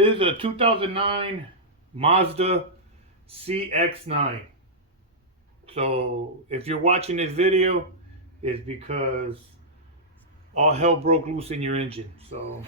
is a 2009 Mazda Cx-9. So if you're watching this video, it's because all hell broke loose in your engine. So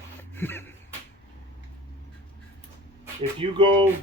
if you go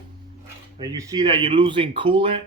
and you see that you're losing coolant,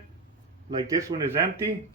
like this one is empty,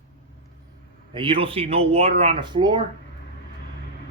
and you don't see no water on the floor,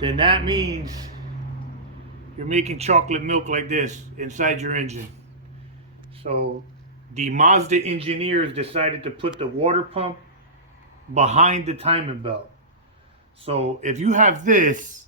then that means you're making chocolate milk like this inside your engine. So the Mazda engineers decided to put the water pump behind the timing belt. So if you have this,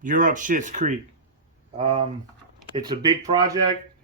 you're up shit's creek. It's a big project.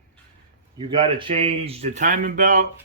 You got to change the timing belt,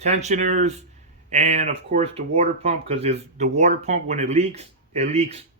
tensioners, and of course the water pump, because the water pump, when it leaks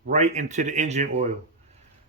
right into the engine oil.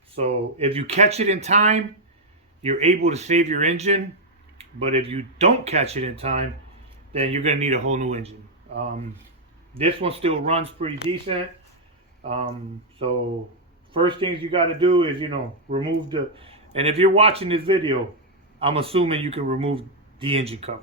So if you catch it in time, you're able to save your engine. But if you don't catch it in time, then you're going to need a whole new engine. This one still runs pretty decent. So first things you got to do is, remove the... And if you're watching this video, I'm assuming you can remove the engine cover.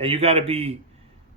And you got to be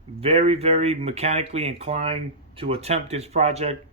very, very mechanically inclined to attempt this project.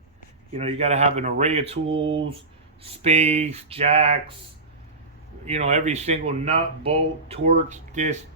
You got to have an array of tools, space, jacks, every single nut, bolt, Torx, this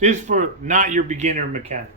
is for not your beginner mechanic.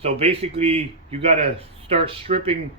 So basically, you got to start stripping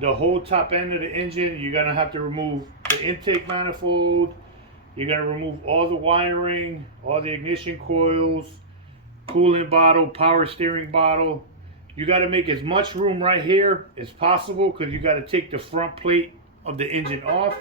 the whole top end of the engine. You're going to have to remove the intake manifold. You're going to remove all the wiring, all the ignition coils, coolant bottle, power steering bottle. You got to make as much room right here as possible, because you got to take the front plate of the engine off,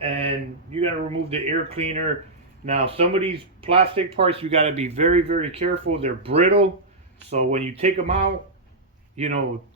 and you got to remove the air cleaner. Now, some of these plastic parts, you got to be very, very careful. They're brittle, so when you take them out,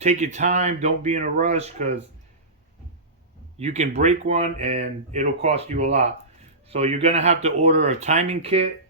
take your time. Don't be in a rush, because you can break one and it'll cost you a lot. So you're gonna have to order a timing kit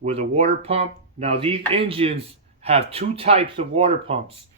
with a water pump. Now, these engines have two types of water pumps.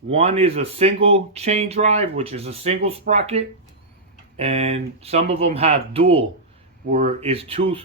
One is a single chain drive, which is a single sprocket, and some of them have dual, where it's two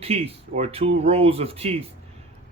teeth, or two rows of teeth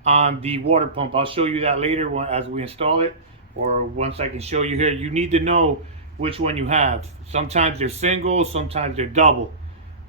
on the water pump. I'll show you that later as we install it, or once I can show you here. You need to know which one you have. Sometimes they're single, sometimes they're double,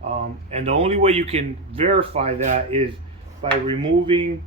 and the only way you can verify that is by removing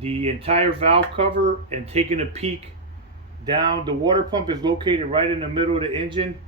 the entire valve cover and taking a peek down. The water pump is located right in the middle of the engine.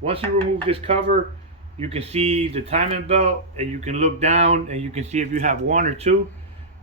Once you remove this cover, you can see the timing belt, and you can look down and you can see if you have one or two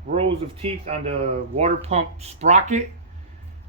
rows of teeth on the water pump sprocket.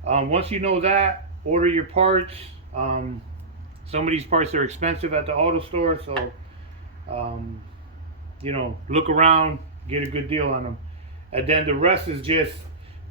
Once you know that, order your parts. Some of these parts are expensive at the auto store, so look around, get a good deal on them. And then the rest is just,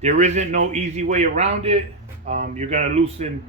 there isn't no easy way around it. You're gonna loosen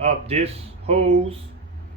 up this hose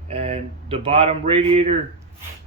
and the bottom radiator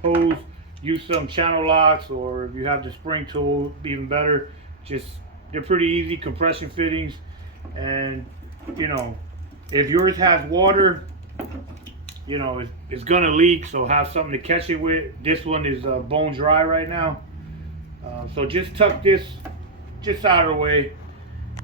hose. Use some channel locks, or if you have the spring tool, even better. They're pretty easy compression fittings. And if yours has water, it's gonna leak, so have something to catch it with. This one is bone dry right now, so just tuck this just out of the way,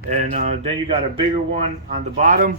and then you got a bigger one on the bottom.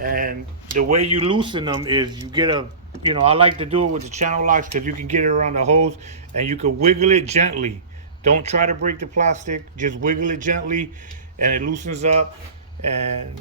And the way you loosen them is you get I like to do it with the channel locks, because you can get it around the hose and you can wiggle it gently. Don't try to break the plastic, just wiggle it gently, and it loosens up and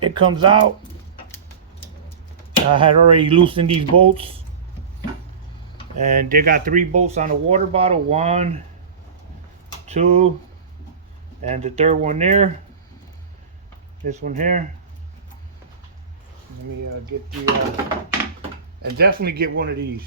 it comes out. I had already loosened these bolts, and they got 3 bolts on the water bottle. 1, 2, and the third one there. This one here. Let me get the and definitely get one of these.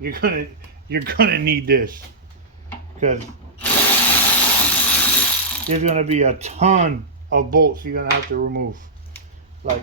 You're gonna need this, because there's gonna be a ton of bolts you're gonna have to remove. Like,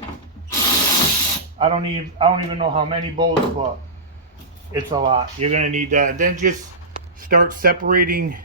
I don't even know how many bolts, but it's a lot. You're gonna need that. And then just start separating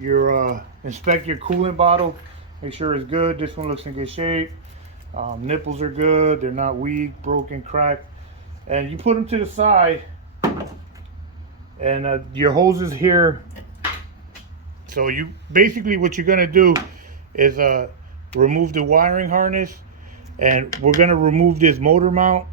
your inspect your coolant bottle. Make sure it's good. This one looks in good shape. Nipples are good. They're not weak, broken, cracked. and you put them to the side, and your hose is here. So you basically, what you're gonna do is remove the wiring harness, and we're gonna remove this motor mount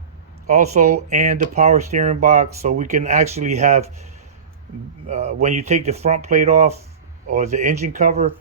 also, and the power steering box, so we can actually have when you take the front plate off or the engine cover,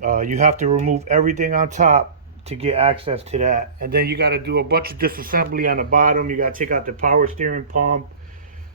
you have to remove everything on top to get access to that. And then you got to do a bunch of disassembly on the bottom. You got to take out the power steering pump,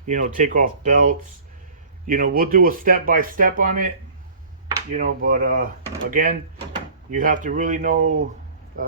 you know, take off belts. You know, we'll do a step-by-step on it, you know, but again, you have to really know,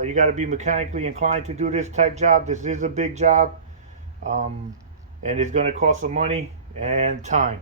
you got to be mechanically inclined to do this type job. This is a big job, and it's going to cost some money and time.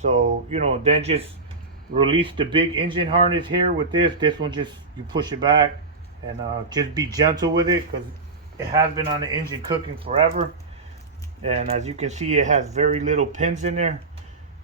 So, you know, then just release the big engine harness here with this one. Just you push it back, and just be gentle with it, because it has been on the engine cooking forever. And as you can see, it has very little pins in there.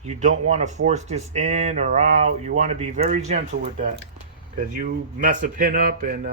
You don't want to force this in or out. You want to be very gentle with that, because you mess a pin up, and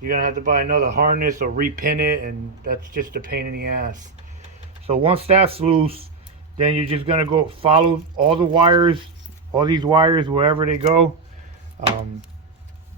you're gonna have to buy another harness or repin it, and that's just a pain in the ass. So once that's loose, then you're just gonna go follow all the wires, all these wires, wherever they go.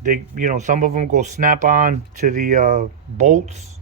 They, you know, some of them go snap on to the bolts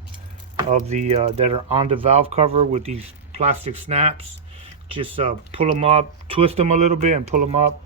of the that are on the valve cover with these plastic snaps. Just pull them up, twist them a little bit, and pull them up.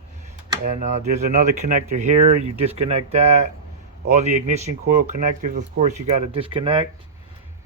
And there's another connector here. You disconnect that. All the ignition coil connectors, of course, you got to disconnect.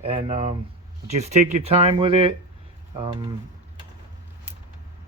And just take your time with it.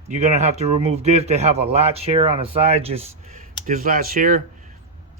You're gonna have to remove this. They have a latch here on the side. Just this latch here,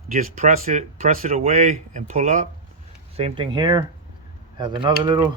just press it away and pull up. Same thing here. Has another little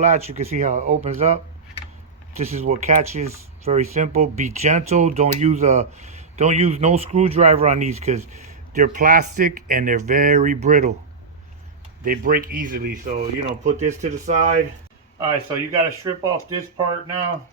latch. You can see how it opens up. This is what catches. Very simple. Be gentle. Don't use no screwdriver on these, because they're plastic and they're very brittle. They break easily. So, you know, put this to the side. All right, so you got to strip off this part now.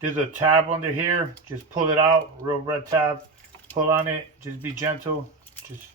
There's a tab under here. Just pull it out. Real red tab. Pull on it. Just be gentle. Just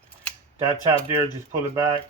that tab there. Just pull it back,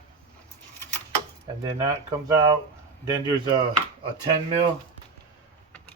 and then that comes out. Then there's a 10 mil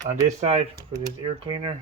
on this side for this air cleaner,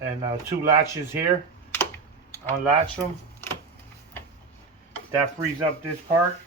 and 2 latches here. Unlatch them. That frees up this part.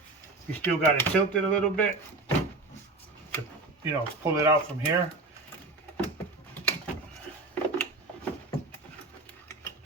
You still got to tilt it a little bit to, you know, pull it out from here.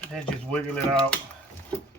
Then just wiggle it out.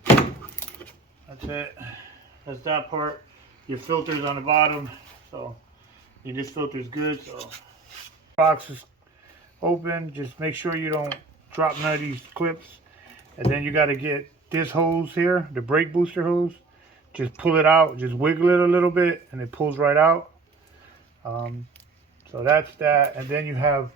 That's it. That's that part. Your filter's on the bottom, so this filter's good. So box is open. Just make sure you don't drop none of these clips. And then you got to get this hose here, the brake booster hose. Just pull it out, just wiggle it a little bit, and it pulls right out. So that's that. And then you have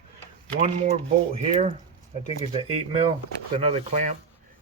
one more bolt here. I think it's an 8 mil. It's another clamp.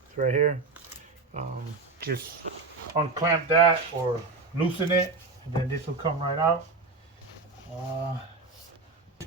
It's right here. Just unclamp that or loosen it, and then this will come right out.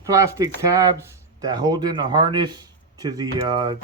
Plastic tabs that hold in the harness to the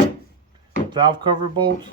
valve cover bolts,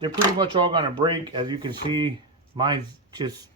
they're pretty much all gonna break. As you can see, mine's just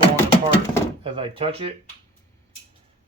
falling apart as I touch it.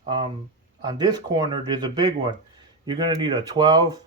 On this corner, there's a big one. You're gonna need a 12.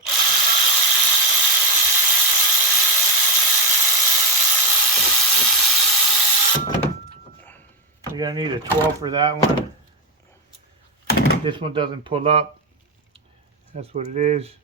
You're gonna need a 12 for that one. This one doesn't pull up. That's what it is.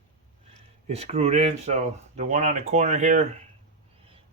It's screwed in, so the one on the corner here,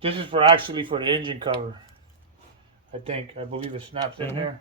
this is actually for the engine cover. I believe it snaps in there.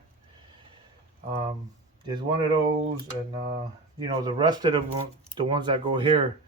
There's one of those, and you know, the rest of them, the ones that go here,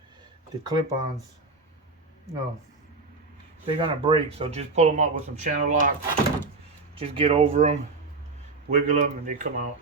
the clip-ons, no, they're gonna break. So just pull them up with some channel locks. Just get over them, wiggle them, and they come out.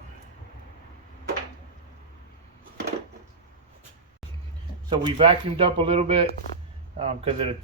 So we vacuumed up a little bit because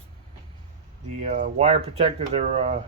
the wire protectors are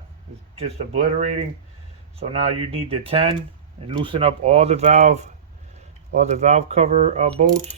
just obliterating. So now you need the 10 and loosen up all the valve cover bolts.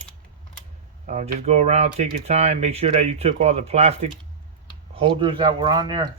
Just go around, take your time, make sure that you took all the plastic holders that were on there.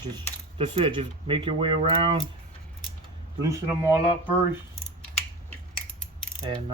Just that's it. Just make your way around, loosen them all up first, and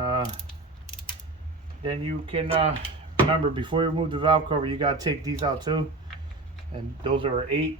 then you can remember, before you remove the valve cover, you gotta take these out too, and those are 8,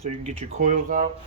so you can get your coils out.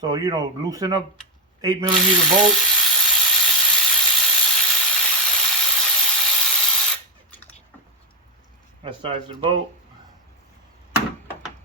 So, you know, loosen up 8mm bolt. That size of the bolt.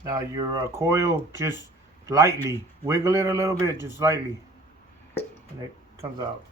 Now your coil, just lightly wiggle it a little bit, just lightly, and it comes out.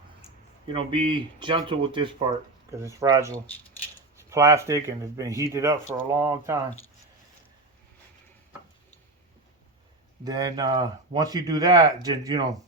You know, be gentle with this part because it's fragile. It's plastic and it's been heated up for a long time. Then once you do that, then, you know,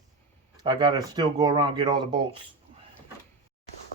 I gotta still go around and get all the bolts.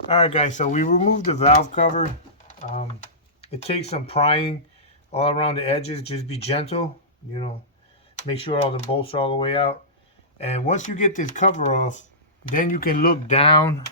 Alright guys, so we removed the valve cover. It takes some prying all around the edges. Just be gentle, you know, make sure all the bolts are all the way out. And once you get this cover off, then you can look down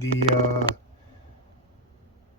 the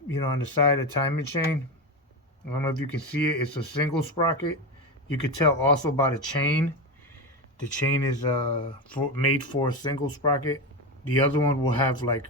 you know, on the side of the timing chain. I don't know if you can see it. It's a single sprocket. You could tell also by the chain. The chain is made for a single sprocket. The other one will have like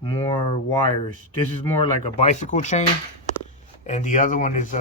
more wires. This is more like a bicycle chain, and the other one is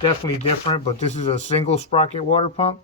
definitely different, but this is a single sprocket water pump.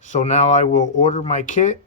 So now I will order my kit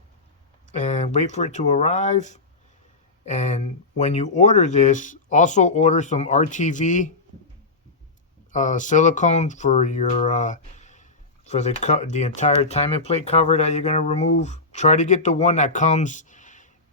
and wait for it to arrive. And when you order this, also order some RTV silicone for your for the entire timing plate cover that you're going to remove. Try to get the one that comes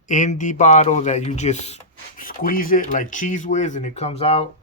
in the bottle that you just squeeze it like Cheese Whiz and it comes out.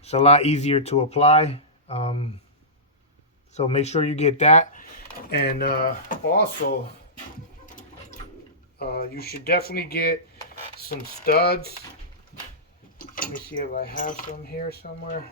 It's a lot easier to apply. So make sure you get that. And also you should definitely get some studs. Let me see if I have some here somewhere.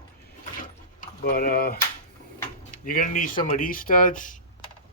But you're gonna need some of these studs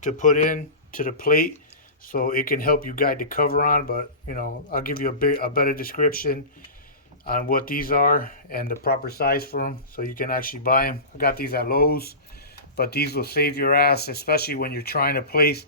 to put in to the plate so it can help you guide the cover on. But you know, I'll give you a better description on what these are and the proper size for them so you can actually buy them. I got these at Lowe's, but these will save your ass, especially when you're trying to place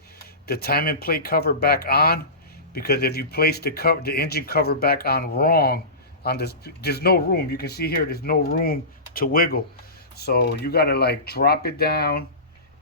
the timing plate cover back on, because if you place the engine cover back on wrong on this, there's no room. You can see here there's no room to wiggle. So you gotta like drop it down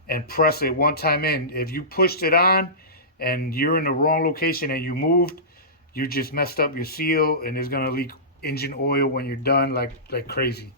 and press it one time in. If you pushed it on and you're in the wrong location and you moved, you just messed up your seal and it's gonna leak engine oil when you're done like crazy.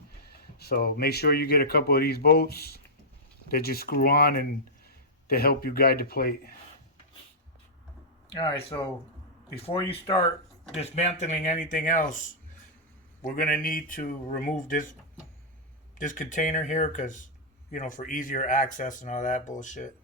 So make sure you get a couple of these bolts that just screw on and they help you guide the plate. Alright, so before you start dismantling anything else, we're gonna need to remove this container here, because, you know, for easier access and all that bullshit.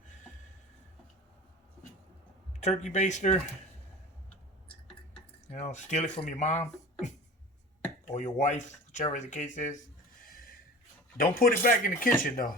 Turkey baster, you know, steal it from your mom or your wife, whichever the case is. Don't put it back in the kitchen though,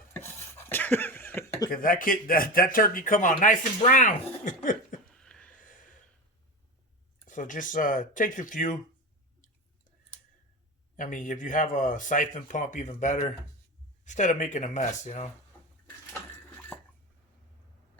because that turkey come out nice and brown. So just takes a few. I mean, if you have a siphon pump, even better. Instead of making a mess, you know.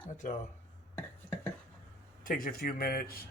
That's all. Takes a few minutes.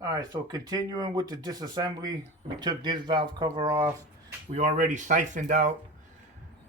Alright, so continuing with the disassembly, we took this valve cover off. We already siphoned out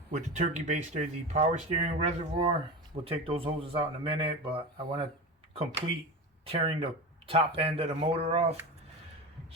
with the turkey baster the power steering reservoir. We'll take those hoses out in a minute, but I want to complete tearing the top end of the motor off.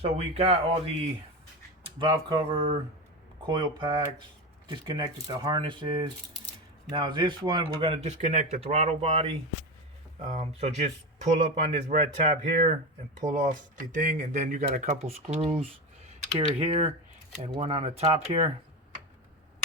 So we got all the valve cover, coil packs, disconnected the harnesses. Now this one, we're going to disconnect the throttle body. So just pull up on this red tab here and pull off the thing, and then you got a couple screws here, and one on the top here.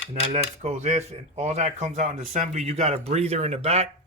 And then let's go this, and all that comes out in the assembly. You got a breather in the back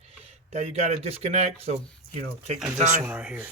that you got to disconnect. So, you know, take your time. This one right here.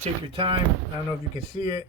Take your time. I don't know if you can see it,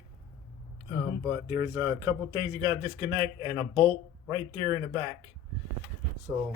but there's a couple things you got to disconnect and a bolt right there in the back. So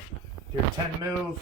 they're 10 mils,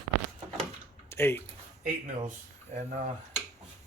8 mils, and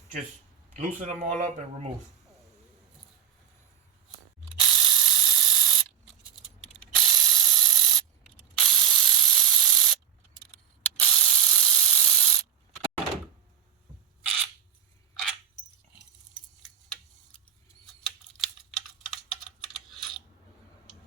just loosen them all up and remove.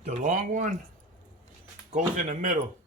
The long one goes in the middle.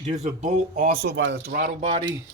There's a bolt also by the throttle body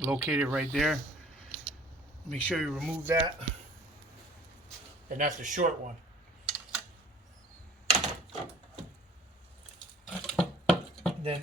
located right there. Make sure you remove that. And that's the short one. Then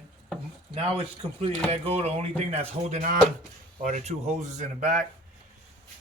now it's completely let go. The only thing that's holding on are the two hoses in the back.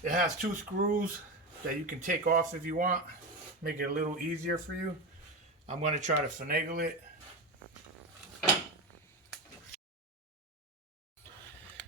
It has two screws that you can take off if you want. Make it a little easier for you. I'm going to try to finagle it.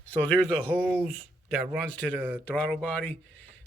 So there's a hose that runs to the throttle body.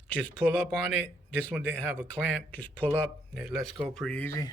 Just pull up on it. This one didn't have a clamp. Just pull up and it lets go pretty easy.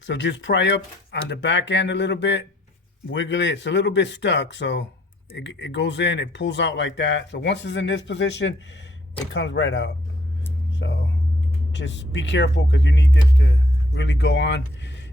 So just pry up on the back end a little bit, wiggle it. It's a little bit stuck, so it goes in, it pulls out like that. So once it's in this position, it comes right out. So just be careful because you need this to really go on.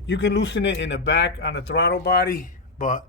You can loosen it in the back on the throttle body, but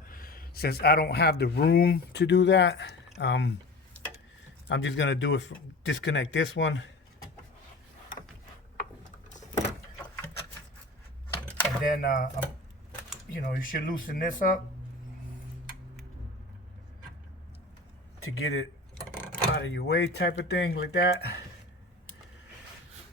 since I don't have the room to do that, I'm just gonna do it. Disconnect this one. And then, you know, you should loosen this up to get it out of your way type of thing, like that.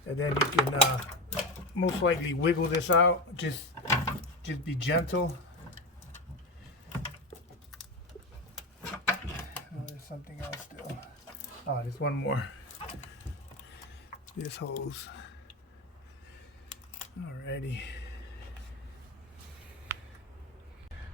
And then you can most likely wiggle this out. Just be gentle. Oh, there's something else still. Oh, there's one more. This hose. Alrighty.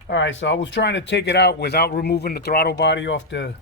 Alright, so I was trying to take it out without removing the throttle body off the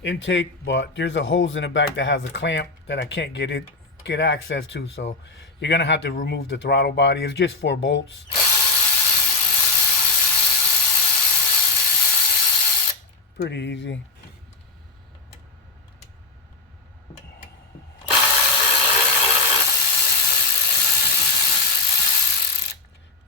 intake, but there's a hose in the back that has a clamp that I can't get access to, so you're gonna have to remove the throttle body. It's just 4 bolts. Pretty easy.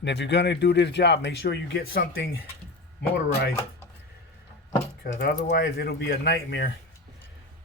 And if you're gonna do this job, make sure you get something motorized, because otherwise it'll be a nightmare.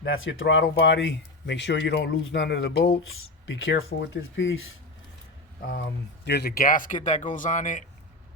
That's your throttle body. Make sure you don't lose none of the bolts. Be careful with this piece. There's a gasket that goes on it.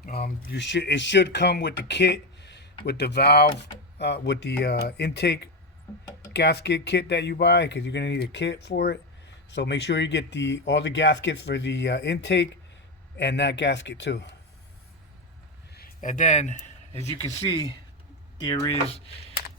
It should come with the kit, with the valve, with the intake gasket kit that you buy, because you're gonna need a kit for it. So make sure you get all the gaskets for the intake and that gasket too. And then, as you can see, there is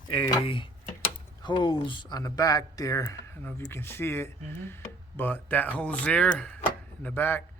a hose on the back there. I don't know if you can see it, but that hose there in the back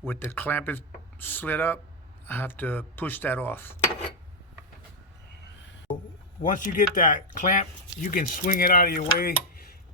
with the clamp is slid up, I have to push that off. Once you get that clamp, you can swing it out of your way,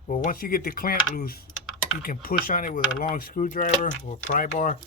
but once you get the clamp loose, you can push on it with a long screwdriver or pry bar.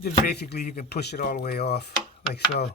Just basically you can push it all the way off, like so.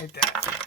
Like that.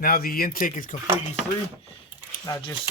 Now the intake is completely free. Now just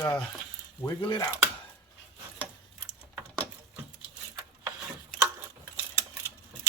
wiggle it out.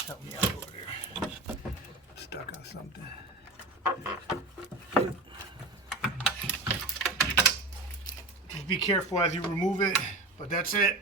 Help me out over there. Stuck on something. Just be careful as you remove it, but that's it.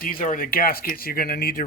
These are the gaskets you're gonna need to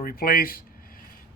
replace.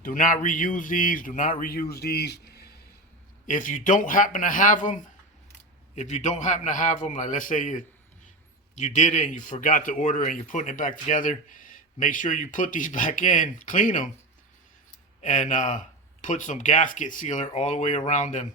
Do not reuse these. Do not reuse these. If you don't happen to have them, like let's say you did it and you forgot to order and you're putting it back together, make sure you put these back in, clean them, and put some gasket sealer all the way around them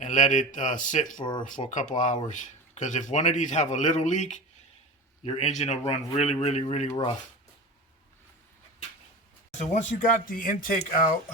and let it sit for a couple hours. Because if one of these have a little leak, your engine will run really, really, really rough. So once you got the intake out,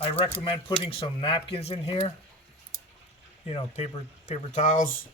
I recommend putting some napkins in here. You know, paper towels,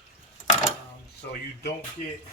so you don't get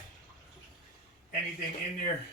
anything in there.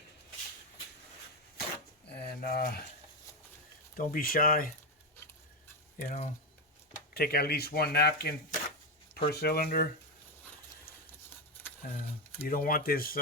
And don't be shy. You know, take at least one napkin per cylinder. You don't want this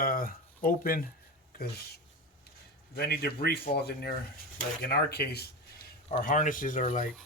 open, because if any debris falls in there, like in our case, our harnesses are like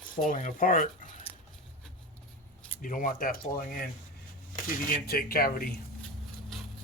falling apart. You don't want that falling in to the intake cavity,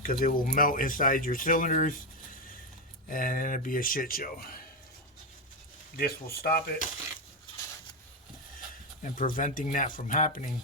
because it will melt inside your cylinders and it'll be a shit show. This will stop it, and preventing that from happening.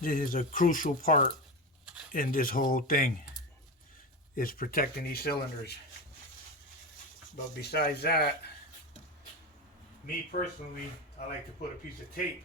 This is a crucial part in this whole thing, is protecting these cylinders. But besides that, me personally, I like to put a piece of tape.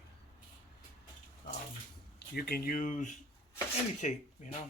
You can use any tape, you know,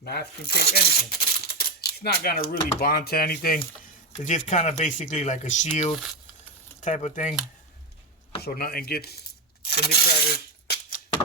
masking tape, anything. It's not gonna really bond to anything. It's just kind of basically like a shield type of thing, so nothing gets in the crevice.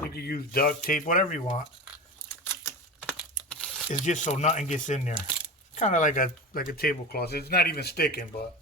You can use duct tape, whatever you want. It's just so nothing gets in there. Kind of like a tablecloth. It's not even sticking, but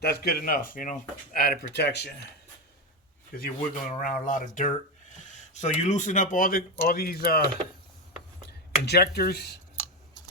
that's good enough, you know. Added protection, because you're wiggling around a lot of dirt. So you loosen up all these injectors.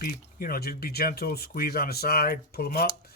Just be gentle. Squeeze on the side. Pull them up.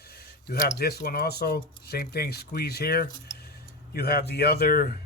You have this one also. Same thing. Squeeze here. You have the other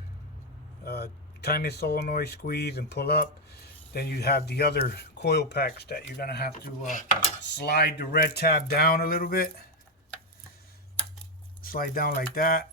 tiny solenoid. Squeeze and pull up. Then you have the other coil packs that you're gonna have to slide the red tab down a little bit. Slide down like that,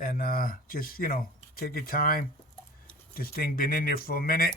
and just, you know, take your time. This thing been in there for a minute.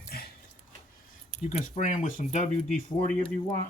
You can spray them with some WD-40 if you want,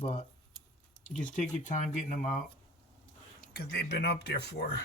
but just take your time getting them out, because they've been up there for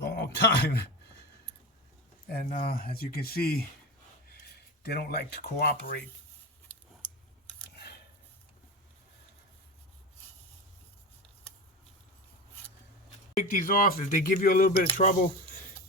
a long time. And as you can see, they don't like to cooperate. Take these off if they give you a little bit of trouble.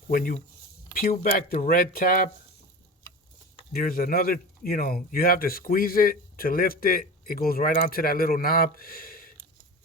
When you peel back the red tab, there's another, you know, you have to squeeze it to lift it. It goes right onto that little knob.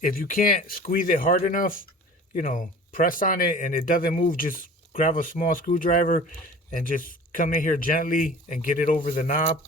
If you can't squeeze it hard enough, you know, press on it and it doesn't move, just grab a small screwdriver and just come in here gently and get it over the knob,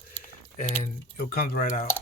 and it comes right out.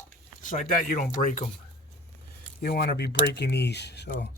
So like that, you don't break them. You don't want to be breaking these, so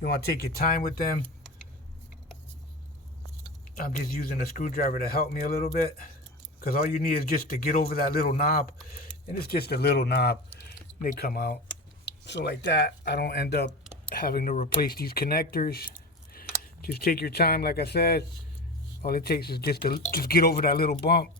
you want to take your time with them. I'm just using a screwdriver to help me a little bit, because all you need is just to get over that little knob, and it's just a little knob, and they come out. So like that, I don't end up having to replace these connectors. Just take your time, like I said. All it takes is just to get over that little bump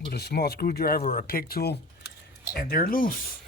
with a small screwdriver or a pick tool, and they're loose.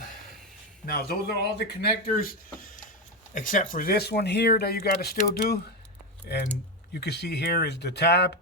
Now those are all the connectors, except for this one here that you got to still do. And you can see here is the tab,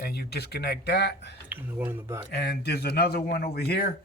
and you disconnect that. And the one in the back. And there's another one over here,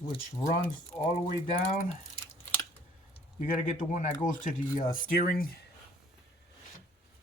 which runs all the way down. You got to get the one that goes to the steering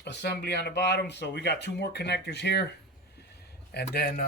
assembly on the bottom. So we got two more connectors here, and then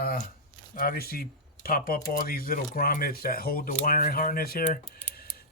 obviously pop up all these little grommets that hold the wiring harness here,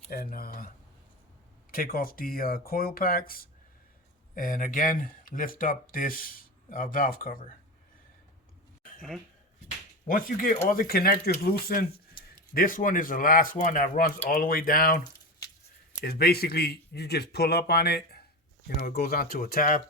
and take off the coil packs, and again lift up this valve cover. Once you get all the connectors loosened, this one is the last one that runs all the way down. It's basically, you just pull up on it, you know, it goes onto a tab.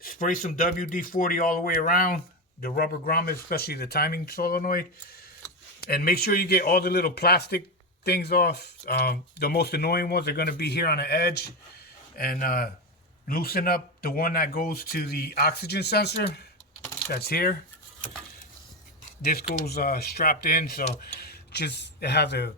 Spray some WD-40 all the way around the rubber grommet, especially the timing solenoid, and make sure you get all the little plastic things off. The most annoying ones are going to be here on the edge, and loosen up the one that goes to the oxygen sensor that's here. This goes strapped in, so just it has a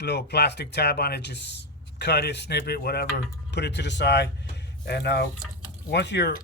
little plastic tab on it. Just cut it, snip it, whatever, put it to the side. And once your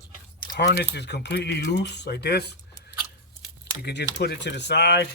harness is completely loose like this, you can just put it to the side,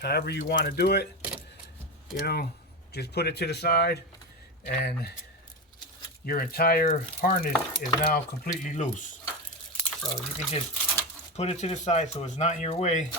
however you want to do it. You know, just put it to the side, and your entire harness is now completely loose. So you can just put it to the side so it's not in your way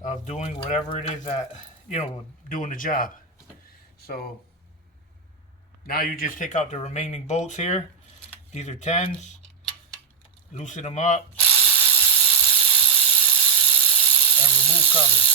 of doing whatever it is that, you know, doing the job. So now you just take out the remaining bolts here. These are 10s. Loosen them up and remove cover.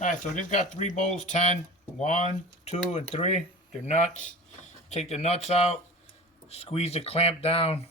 Alright, so this got 3 bolts, 10, 1, 2, and 3. They're nuts. Take the nuts out, squeeze the clamp down,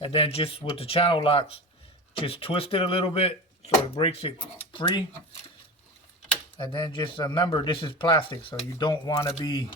and then just with the channel locks, just twist it a little bit so it breaks it free. And then just remember, this is plastic, so you don't want to be,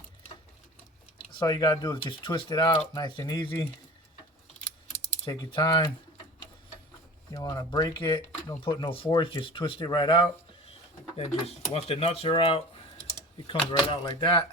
that's all you got to do is just twist it out nice and easy. Take your time. You don't want to break it, don't put no force, just twist it right out. Then just once the nuts are out, it comes right out like that.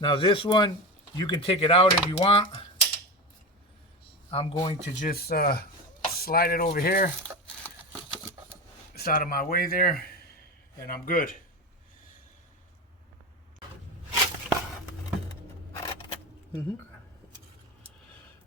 Now this one, you can take it out if you want. I'm going to just slide it over here. It's out of my way there, and I'm good.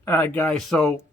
Alright guys, so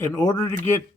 in order to get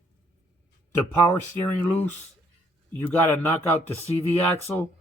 the power steering loose, you got to knock out the CV axle.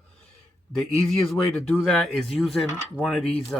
The easiest way to do that is using one of these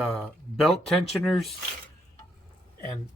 belt tensioners and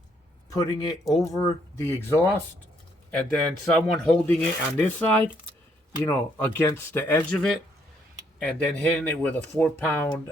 putting it over the exhaust, and then someone holding it on this side, you know, against the edge of it, and then hitting it with a 4-pound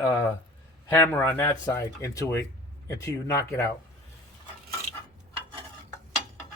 hammer on that side into it until you knock it out.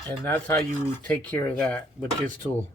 And that's how you take care of that with this tool.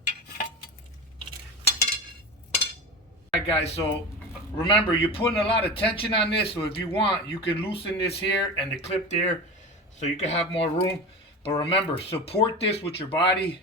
Alright guys, so remember, you're putting a lot of tension on this, so if you want, you can loosen this here and the clip there so you can have more room. But remember, support this with your body,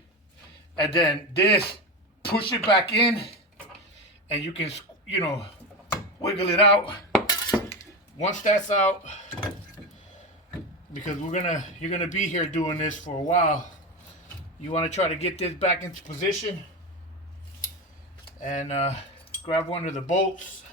and then this, push it back in, and you can, you know, wiggle it out. Once that's out, because you're gonna be here doing this for a while, you want to try to get this back into position, and grab one of the bolts.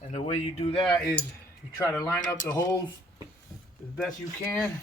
And the way you do that is you try to line up the holes as best you can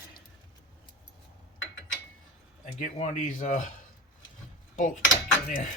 and get one of these bolts back in there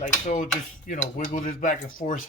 like so. Just, you know, wiggle this back and forth,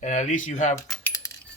and at least you have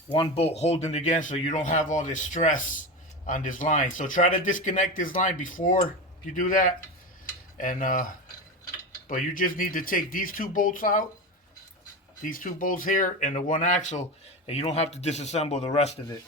one bolt holding it again, so you don't have all this stress on this line. So try to disconnect this line before you do that. And but you just need to take these 2 bolts out, these 2 bolts here, and the 1 axle, and you don't have to disassemble the rest of it.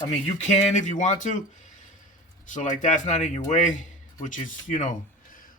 I mean, you can if you want to, so like that's not in your way, which is, you know,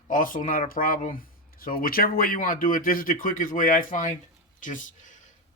also not a problem. So whichever way you want to do it, this is the quickest way I find. Just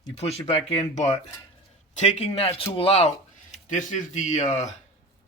you push it back in. But taking that tool out, this is the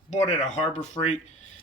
bought it at Harbor Freight.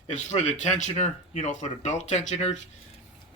It's for the tensioner, you know, for the belt tensioners.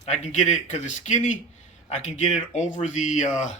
I can get it, because it's skinny, I can get it over the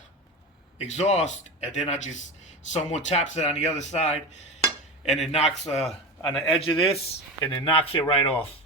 exhaust, and then someone taps it on the other side, and it knocks on the edge of this, and it knocks it right off.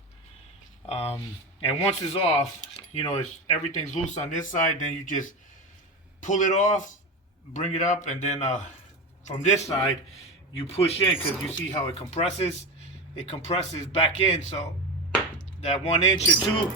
And once it's off, you know, everything's loose on this side, then you just pull it off, bring it up, and then from this side, you push in, because you see how it compresses. It compresses back in, so that 1 inch or 2,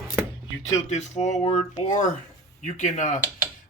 you tilt this forward, or you can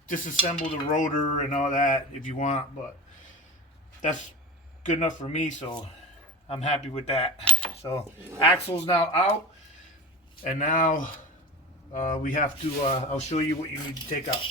disassemble the rotor and all that if you want, but that's good enough for me, so I'm happy with that. So axle's now out, and now we have to, I'll show you what you need to take out.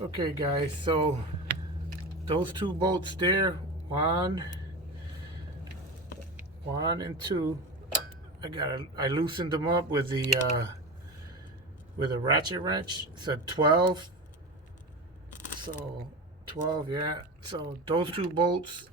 Okay guys, so those 2 bolts there, 1, 1 and 2. I loosened them up with a ratchet wrench. It's a 12. So 12, yeah. So those 2 bolts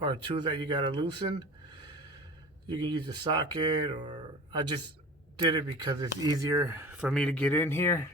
are 2 that you gotta loosen. You can use a socket, or I just did it because it's easier for me to get in here.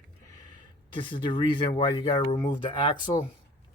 This is the reason why you gotta remove the axle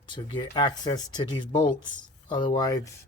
to get access to these bolts. Otherwise,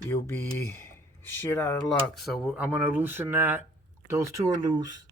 you'll be shit out of luck. So I'm gonna loosen that. Those 2 are loose.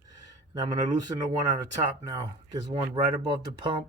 And I'm gonna loosen the one on the top now. There's one right above the pump.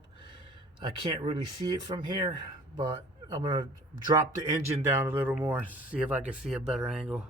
I can't really see it from here, but I'm gonna drop the engine down a little more, see if I can see a better angle.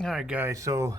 Alright guys, so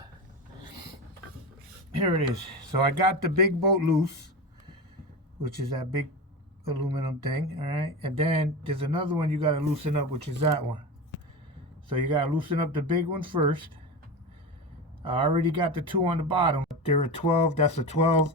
here it is. So I got the big bolt loose, which is that big aluminum thing, alright? And then there's another one you gotta loosen up, which is that one. So you gotta loosen up the big one first. I already got the 2 on the bottom. They're a 12, that's a 12.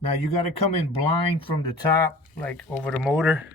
Now you gotta come in blind from the top, like over the motor.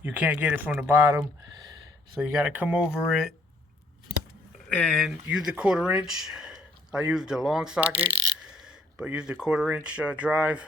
You can't get it from the bottom. So you gotta come over it and use the 1/4 inch. I used the long socket, but use the 1/4 inch drive.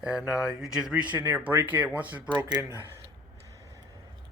And you just reach in there, break it. Once it's broken,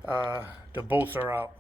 the bolts are out.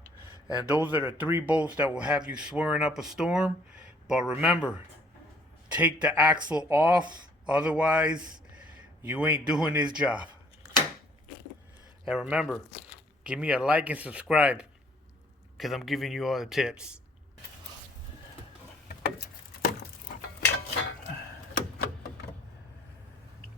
And those are the 3 bolts that will have you swearing up a storm. But remember, take the axle off, otherwise you ain't doing this job. And remember, give me a like and subscribe, because I'm giving you all the tips.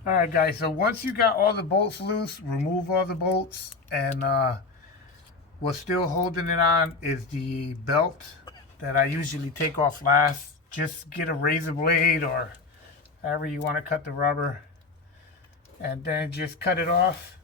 Alright guys, so once you got all the bolts loose, remove all the bolts. And what's still holding it on is the belt that I usually take off last. Just get a razor blade or however you want to cut the rubber, and then just cut it off.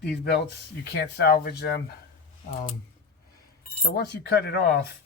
These belts, you can't salvage them. So once you cut it off,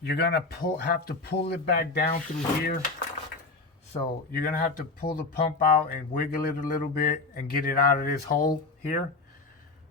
you're gonna have to pull it back down through here. So you're gonna have to pull the pump out and wiggle it a little bit and get it out of this hole here.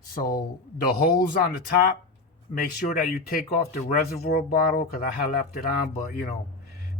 So the holes on the top, make sure that you take off the reservoir bottle, because I had left it on, but you know,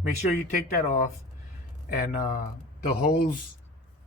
make sure you take that off. And the hose,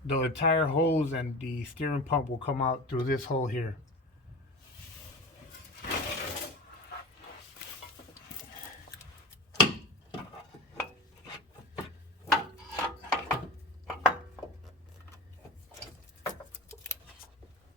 the entire hose and the steering pump will come out through this hole here.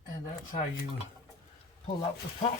And that's how you pull out the pump.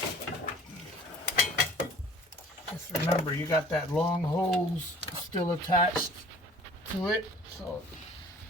Just remember, you got that long hose still attached to it, so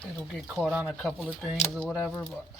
it'll get caught on a couple of things or whatever, but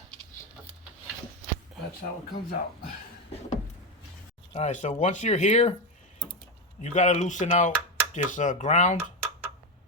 that's how it comes out. Alright, so once you're here, you gotta loosen out this ground.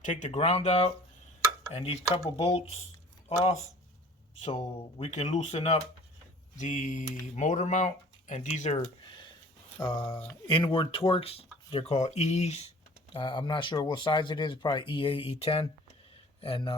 Take the ground out and these couple bolts off so we can loosen up the motor mount. And these are inward Torx. They're called E's. I'm not sure what size it is. Probably E8, E10, and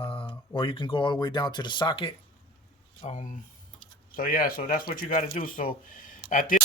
or you can go all the way down to the socket. So yeah, so that's what you got to do. So at this,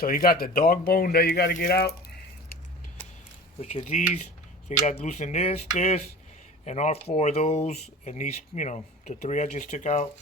so you got the dog bone that you got to get out, which is these. So you got to loosen this, and all 4 of those, and these, you know, the 3 I just took out.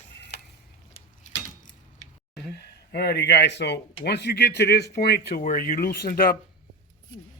Alrighty guys, so once you get to this point to where you loosened up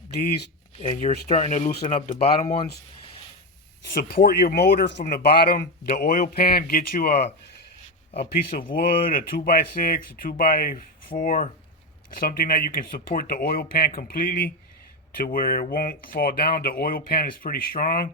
these and you're starting to loosen up the bottom ones, support your motor from the bottom. The oil pan, get you a piece of wood, a 2x6, a 2x4, something that you can support the oil pan completely to where it won't fall down. The oil pan is pretty strong.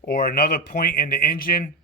Or another point in the engine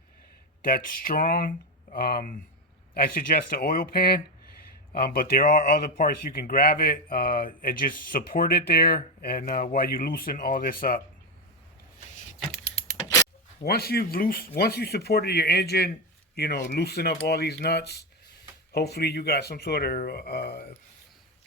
that's strong. I suggest the oil pan, but there are other parts you can grab it and just support it there, and while you loosen all this up. once you supported your engine, you know, loosen up all these nuts. Hopefully you got some sort of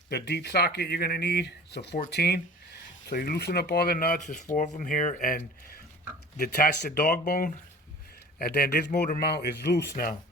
the deep socket you're gonna need. It's a 14. So you loosen up all the nuts. There's 4 of them here, and detach the dog bone. And then this motor mount is loose now.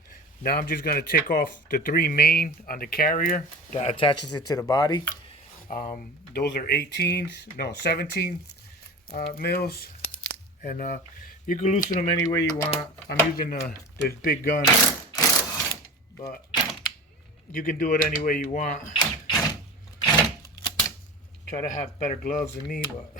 Now I'm just gonna take off the 3 main on the carrier that attaches it to the body. Those are 17 mils, and you can loosen them any way you want. I'm using this big gun, but you can do it any way you want. Try to have better gloves than me, but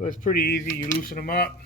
it's pretty easy. You loosen them up,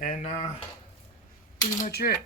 and pretty much it.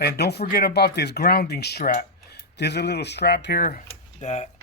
And don't forget about this grounding strap. There's a little strap here that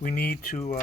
we need to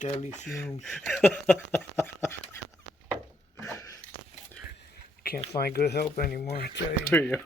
deadly fumes. Can't find good help anymore, I tell you.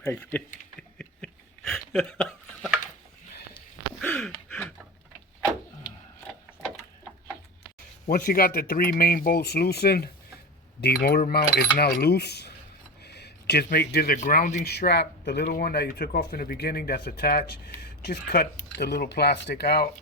Once you got the 3 main bolts loosened, the motor mount is now loose. Just there's a grounding strap, the little one that you took off in the beginning that's attached. Just cut the little plastic out,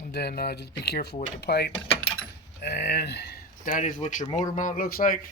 and then just be careful with the pipe. And that is what your motor mount looks like.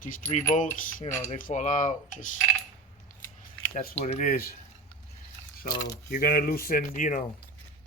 These 3 bolts, you know, they fall out. Just that's what it is. So you're gonna loosen, you know,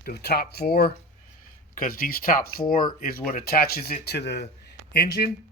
the top 4, because these top 4 is what attaches it to the engine.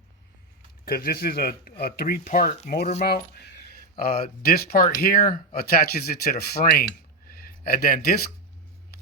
Because this is a 3-part motor mount. This part here attaches it to the frame, and then this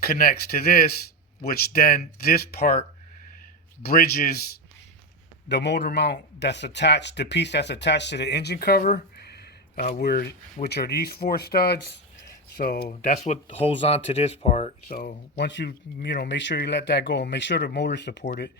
connects to this, which then this part bridges the motor mount that's attached, the piece that's attached to the engine cover, which are these 4 studs. So that's what holds on to this part. So once you know, make sure you let that go and make sure the motor support it.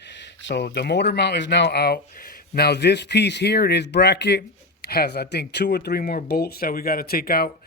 So the motor mount is now out. Now this piece here, this bracket, has I think 2 or 3 more bolts that we got to take out.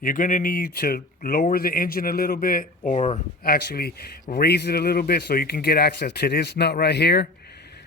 You're going to need to lower the engine a little bit, or actually raise it a little bit so you can get access to this nut right here,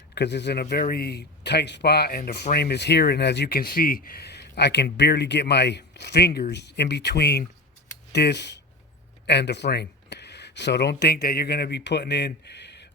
because it's in a very tight spot and the frame is here. And as you can see, I can barely get my fingers in between this and the frame. So don't think that you're going to be putting in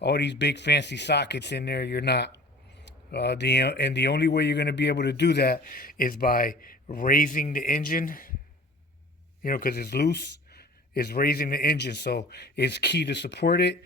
all these big fancy sockets in there. You're not. The only way you're going to be able to do that is by raising the engine, you know, because it's loose. It's raising the engine, so it's key to support it.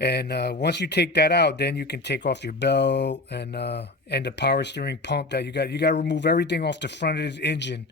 And once you take that out, then you can take off your belt and the power steering pump that you got. You got to remove everything off the front of this engine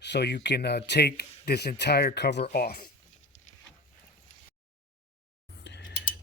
so you can take this entire cover off.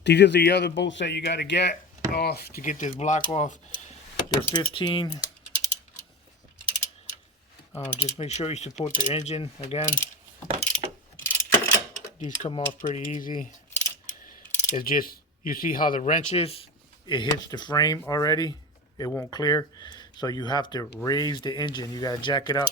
These are the other bolts that you got to get off to get this block off. They're 15. Just make sure you support the engine again. These come off pretty easy. It's just, you see how the wrenches, it hits the frame already. It won't clear. So you have to raise the engine. You got to jack it up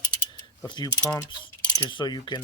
a few pumps just so you can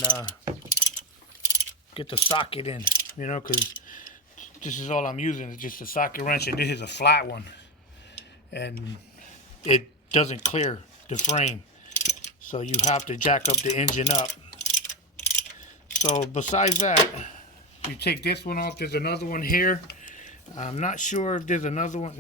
get the socket in, you know, because this is all I'm using. It's just a socket wrench, and this is a flat one. And it doesn't clear the frame. So you have to jack up the engine up. So besides that, you take this one off. There's another one here. I'm not sure if there's another one.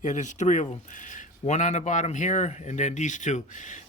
Yeah, there's 3 of them. One on the bottom here, and then these 2.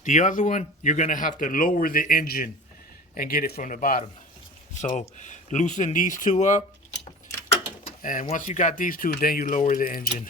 The other one, you're going to have to lower the engine and get it from the bottom. So loosen these 2 up. And once you got these 2, then you lower the engine.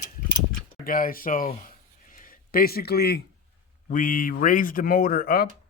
Guys, so basically we raised the motor up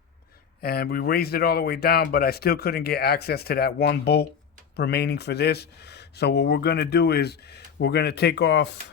and we raised it all the way down, but I still couldn't get access to that 1 bolt remaining for this. So what we're going to do is we're going to take off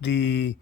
the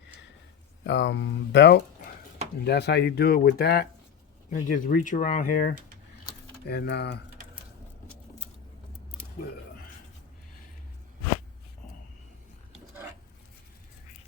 belt, and that's how you do it with that. And just reach around here and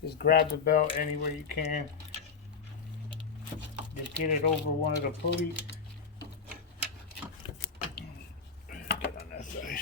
just grab the belt any way you can. Just get it over one of the pulleys. side.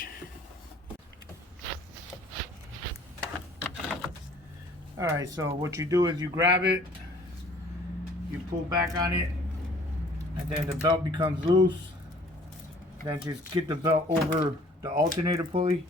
Alright, so what you do is you grab it, you pull back on it, and then the belt becomes loose. Then just get the belt over the alternator pulley,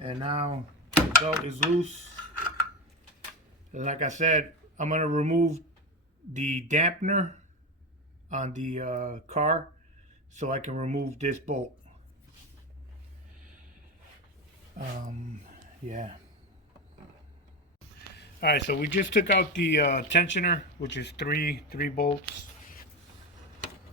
and now the belt is loose. And like I said, I'm going to remove the dampener on the car so I can remove this bolt. Yeah. Alright, so we just took out the tensioner, which is three bolts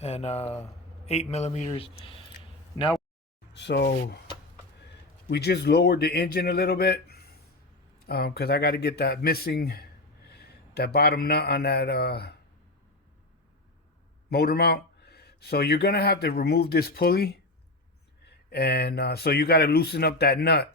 and 8 millimeters. Now, so we just lowered the engine a little bit because I got to get that bottom nut on that motor mount. So you're gonna have to remove this pulley, and so you got to loosen up that nut.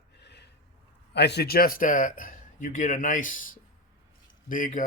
I suggest that you get a nice big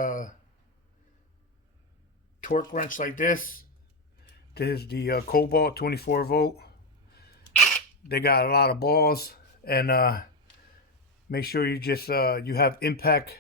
torque wrench like this. This is the Cobalt 24 volt. They got a lot of balls, and make sure you just you have impact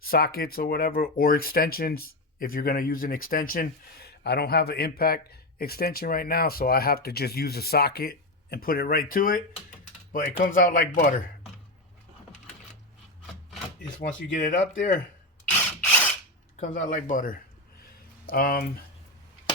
sockets or whatever, or extensions if you're gonna use an extension. I don't have an impact extension right now, so I have to just use a socket and put it right to it, but it comes out like butter. Just once you get it up there, it comes out like butter.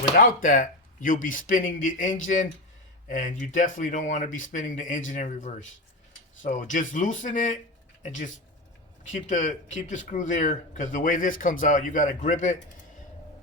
Without that, you'll be spinning the engine, and you definitely don't want to be spinning the engine in reverse. So just loosen it and just keep the screw there, because the way this comes out, you got to grip it.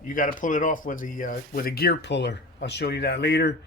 You got to pull it off with a gear puller. I'll show you that later.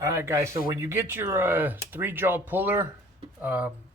All right, guys. So when you get your 3-jaw puller,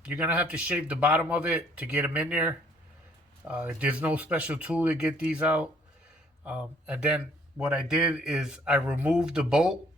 you're gonna have to shave the bottom of it to get them in there. There's no special tool to get these out. And then what I did is I removed the bolt,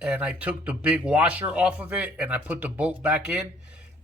and I took the big washer off of it, and I put the bolt back in,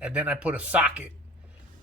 and then I put a socket,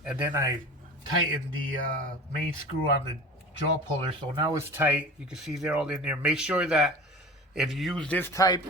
and then I tightened the main screw on the jaw puller. So now it's tight. You can see they're all in there. Make sure that if you use this type,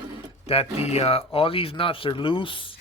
that the all these nuts are loose,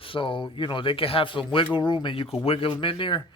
so you know they can have some wiggle room, and you can wiggle them in there.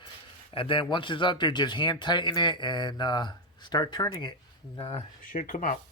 And then once it's up there, just hand tighten it and start turning it, and should come out.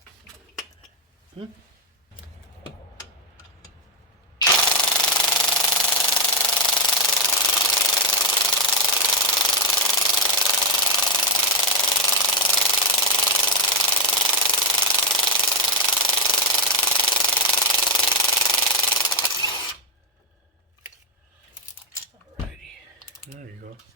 There you go.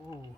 Ooh.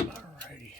Alrighty.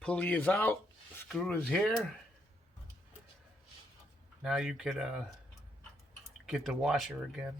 Pulley is out. Screw is here. Now you could get the washer again.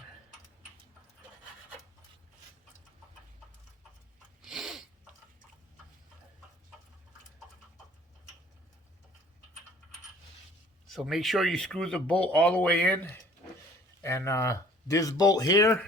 So make sure you screw the bolt all the way in, and this bolt here,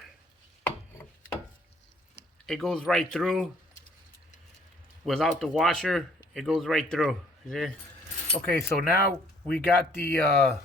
it goes right through. Without the washer, it goes right through. See? Okay, so now we got the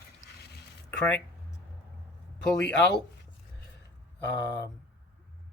crank pulley out.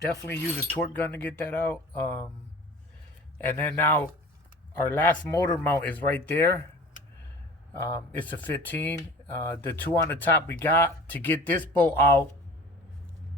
Definitely use a torque gun to get that out. And then now our last motor mount is right there. It's a 15. The two on the top we got. To get this bolt out,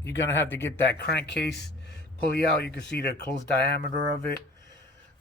you're gonna have to get that crankcase pulley out. You can see the close diameter of it.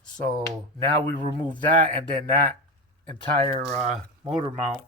So now we remove that, and then that entire motor mount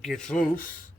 gets loose.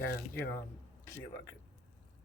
And you know, see if I can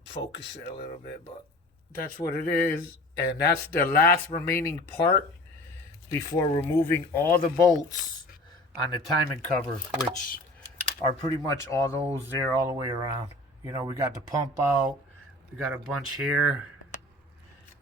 focus it a little bit, but that's what it is. And that's the last remaining part before removing all the bolts on the timing cover, which are pretty much all those there all the way around. You know, we got the pump out, we got a bunch here,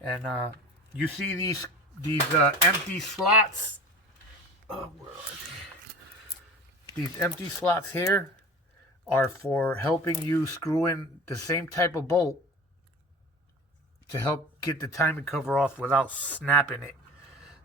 and you see these empty slots. Where are they? These empty slots here are for helping you screw in the same type of bolt to help get the timing cover off without snapping it.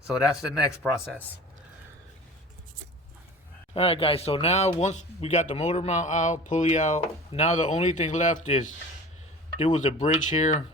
So that's the next process. Alright guys, so now once we got the motor mount out, pulley out, now the only thing left is, there was a bridge here.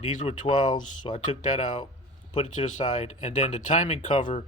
These were 12s, so I took that out, put it to the side, and then the timing cover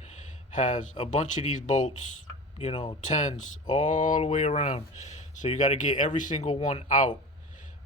has a bunch of these bolts, you know, 10s all the way around. So you got to get every single one out.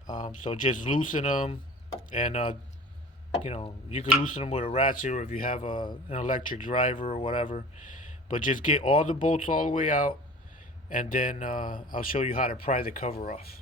So just loosen them, and you know, you can loosen them with a ratchet, or if you have an electric driver or whatever. But just get all the bolts all the way out, and then I'll show you how to pry the cover off.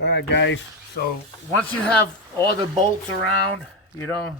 Alright guys, so once you have all the bolts around, you know,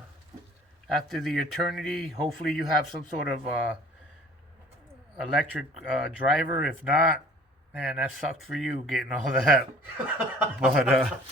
after the eternity, hopefully you have some sort of electric driver. If not, man, that sucked for you getting all that. But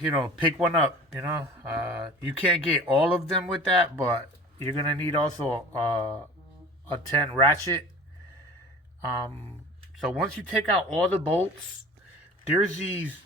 you know, pick one up, you know. You can't get all of them with that, but you're gonna need also a 10 ratchet. So once you take out all the bolts, there's these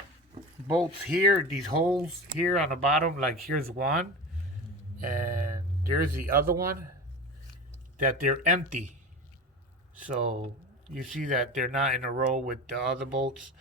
bolts here, these holes here on the bottom. Like here's one, and there's the other one that they're empty. So you see that they're not in a row with the other bolts.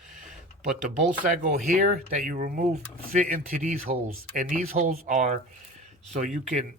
But the bolts that go here that you remove fit into these holes. And these holes are so you can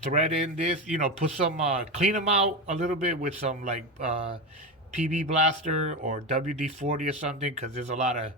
thread in this, you know, put some, clean them out a little bit with some like PB Blaster or WD-40 or something, because there's a lot of,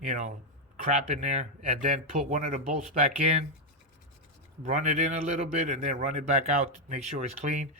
you know, crap in there. And then put one of the bolts back in, run it in a little bit, and then run it back out to make sure it's clean.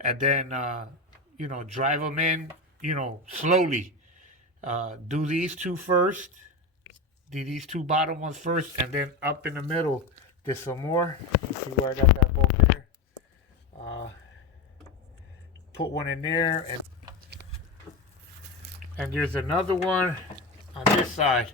And then, you know, drive them in, you know, slowly. Do these two first. Do these two bottom ones first, and then up in the middle, there's some more. You see where I got that bolt there? Put one in there, and there's another one on this side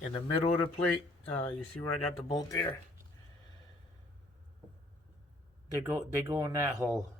in the middle of the plate. You see where I got the bolt there? They go in that hole.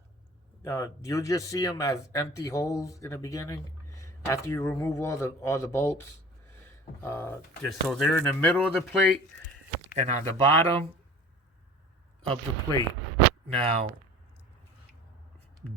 You'll just see them as empty holes in the beginning after you remove all the bolts. So they're in the middle of the plate and on the bottom of the plate. Now,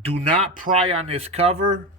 do not pry on this cover.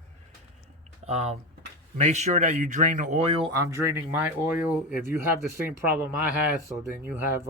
Make sure that you drain the oil. I'm draining my oil. If you have the same problem I had, so then you have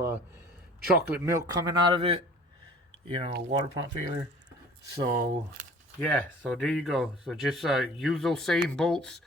chocolate milk coming out of it, you know, water pump failure. So yeah, so there you go. So just use those same bolts,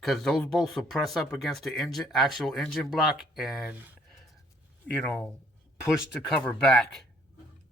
because those bolts will press up against the actual engine block, and you know, push the cover back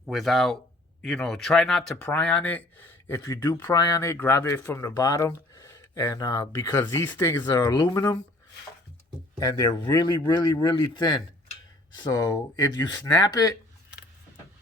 without, you know, try not to pry on it. If you do pry on it, grab it from the bottom. And because these things are aluminum and they're really, really, really thin. So if you snap it,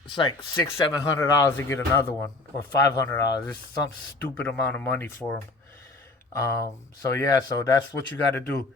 it's like $600-700 to get another one, or $500. It's some stupid amount of money for them. So yeah, so that's what you got to do.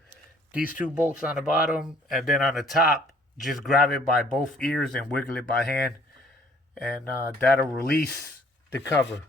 These two bolts on the bottom, and then on the top, just grab it by both ears and wiggle it by hand, and that'll release the cover.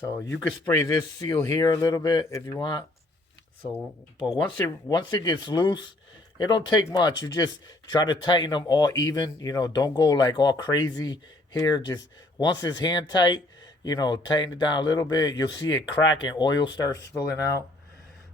So you could spray this seal here a little bit if you want. So, but once it gets loose, it don't take much. You just try to tighten them all even. You know, don't go like all crazy here. Just once it's hand tight, you know, tighten it down a little bit. You'll see it crack and oil starts spilling out.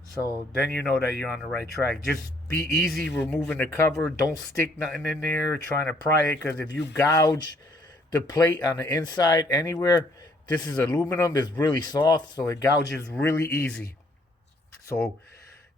So then you know that you're on the right track. Just be easy removing the cover. Don't stick nothing in there trying to pry it, because if you gouge the plate on the inside anywhere, this is aluminum. It's really soft, so it gouges really easy. So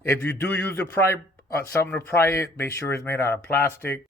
if you do use something to pry it, make sure it's made out of plastic.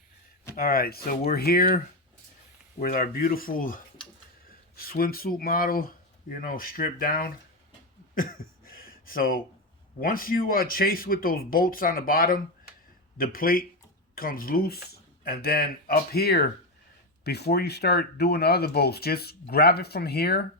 All right, so we're here with our beautiful swimsuit model, you know, stripped down. So once you chase with those bolts on the bottom, the plate comes loose. And then up here, before you start doing the other bolts, just grab it from here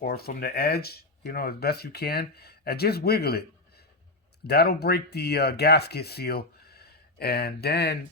or from the edge, you know, as best you can, and just wiggle it. That'll break the gasket seal. And then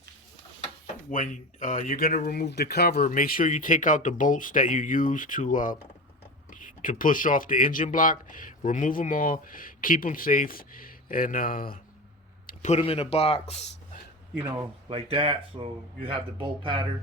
when you're going to remove the cover, make sure you take out the bolts that you use to to push off the engine block. Remove them all, keep them safe, and put them in a box, you know, like that. So you have the bolt pattern.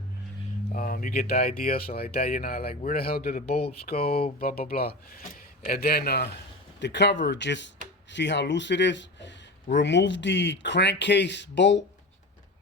You get the idea. So like that, you're not like, where the hell did the bolts go? Blah blah blah. And then the cover, just see how loose it is. Remove the crankcase bolt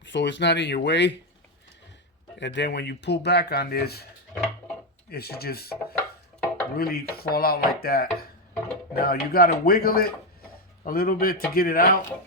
so it's not in your way. And then when you pull back on this, it should just really fall out like that. Now you gotta wiggle it a little bit to get it out.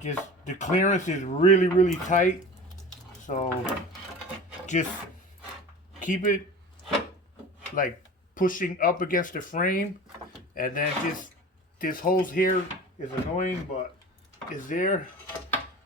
Just the clearance is really tight, so just keep it like pushing up against the frame, and then just this hose here is annoying, but it's there.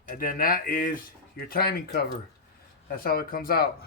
And then that is your timing cover. That's how it comes out.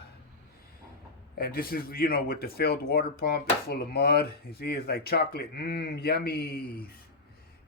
And this is, you know, with the failed water pump, it's full of mud. You see, it's like chocolate. Yummies.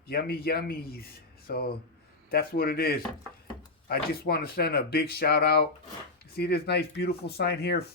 Yummy yummies. So that's what it is. I just want to send a big shout out. See this nice beautiful sign here?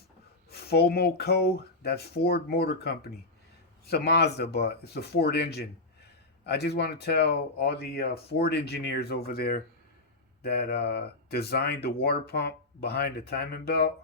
FOMO Co. That's Ford Motor Company. It's a Mazda, but it's a Ford engine. I just want to tell all the Ford engineers over there that designed the water pump behind the timing belt.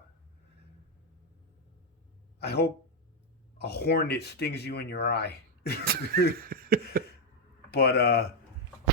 I hope a hornet stings you in your eye. But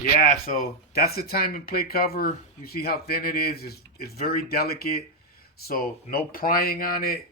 yeah, so that's the timing plate cover. You see how thin it is. It's very delicate, so no prying on it.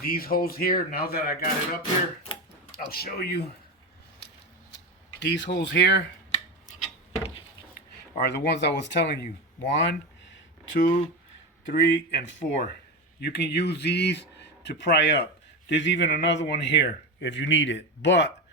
These holes here, now that I got it up here, I'll show you. These holes here are the ones I was telling you. 1, 2, 3, and 4. You can use these to pry up. There's even another one here if you need it. But,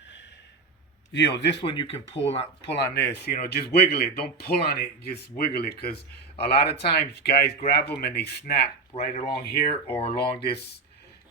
you know, this one you can pull on this. You know, just wiggle it. Don't pull on it. Just wiggle it. Because a lot of times guys grab them and they snap right along here or along this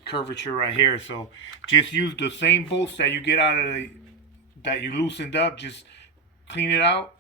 curvature right here. So just use the same bolts that you get out of that you loosened up. Just clean it out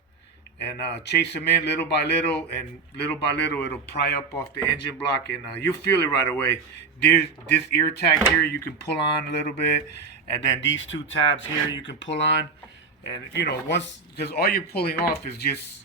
and chase them in little by little, and little by little it'll pry up off the engine block, and you'll feel it right away. There's this ear tag here you can pull on a little bit, and then these two tabs here you can pull on, and you know, once, because all you're pulling off is just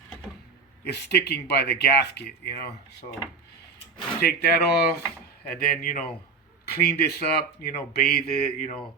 sticking by the gasket, you know. So you take that off, and then, you know, clean this up, you know, bathe it, you know,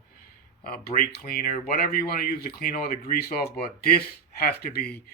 brake cleaner, whatever you want to use to clean all the grease off. But this has to be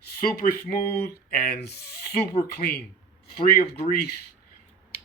super smooth and super clean, free of grease.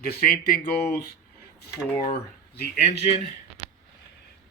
The same thing goes for the engine.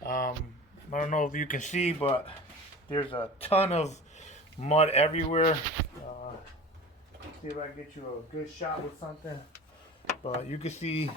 I don't know if you can see, but there's a ton of mud everywhere. See if I can get you a good shot with something. But you can see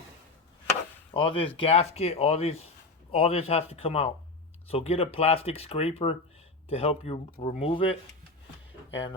all this gasket, all this has to come out. So get a plastic scraper to help you remove it. And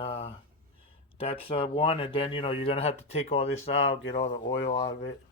that's one. And then, you know, you're gonna have to take all this out, get all the oil out of it.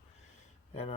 And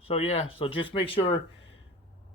so yeah, so just make sure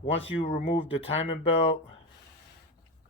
once you remove the timing belt,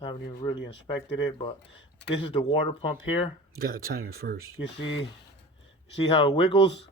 I haven't even really inspected it, but this is the water pump here. You gotta time it first. You see how it wiggles?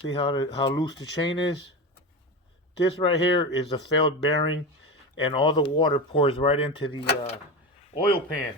See how loose the chain is? This right here is a failed bearing, and all the water pours right into the oil pan.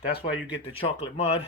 That's why you get the chocolate mud.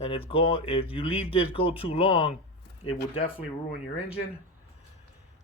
And if you leave this go too long, it will definitely ruin your engine.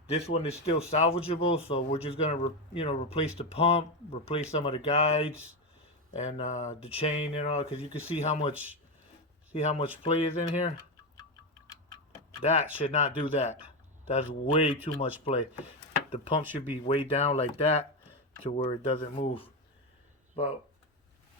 This one is still salvageable, so we're just gonna replace the pump, replace some of the guides, and the chain, you know, because you can see how much play is in here. That should not do that. That's way too much play. The pump should be way down like that to where it doesn't move. But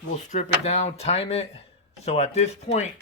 we'll strip it down, time it. So at this point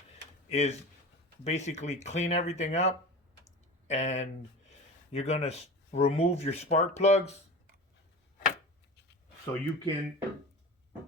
is basically clean everything up, and you're gonna remove your spark plugs. So you can,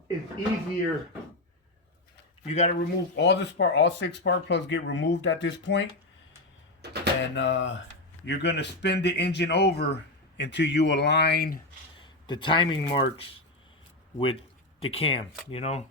it's easier. You got to remove all 6 spark plugs get removed at this point. And you're going to spin the engine over until you align the timing marks with the cam, you know.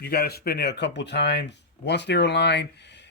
You got to spin it a couple times once they're aligned,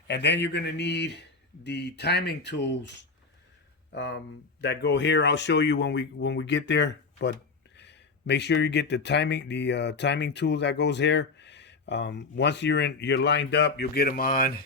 and then you're going to need the timing tools that go here. I'll show you when we get there, but make sure you get the timing tool that goes here. Once you're lined up, you'll get them on.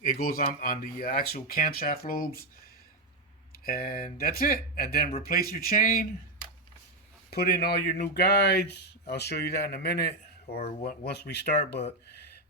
It goes on the actual camshaft lobes, and that's it. And then replace your chain, put in all your new guides. I'll show you that in a minute, or once we start. But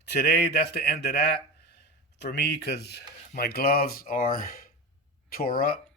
today, that's the end of that for me, because my gloves are tore up.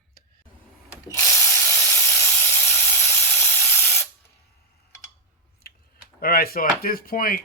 All right, so at this point,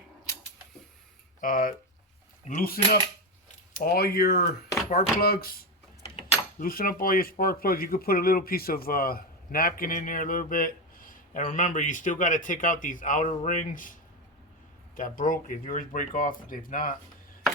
loosen up all your spark plugs. Loosen up all your spark plugs. You could put a little piece of napkin in there a little bit. And remember, you still got to take out these outer rings that broke. If yours break off, if not,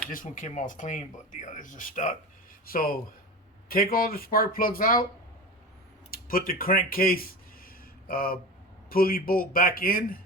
this one came off clean, but the others are stuck. So take all the spark plugs out. Put the crankcase pulley bolt back in.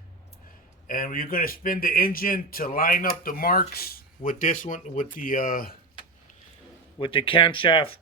And you're going to spin the engine to line up the marks with this one, with the camshaft.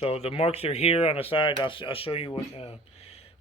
So the marks are here on the side. I'll show you what,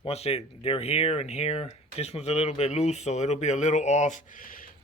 once they're here and here. This one's a little bit loose, so it'll be a little off.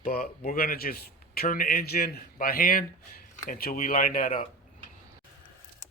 But we're going to just turn the engine by hand until we line that up.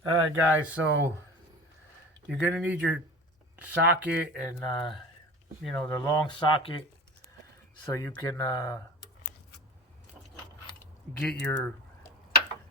All right, guys. So you're going to need your socket and, the long socket, so you can get your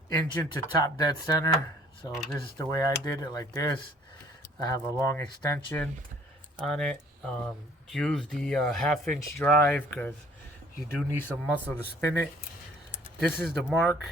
engine to top dead center. So this is the way I did it, like this. I have a long extension on it. Use the 1/2-inch drive, because you do need some muscle to spin it. This is the mark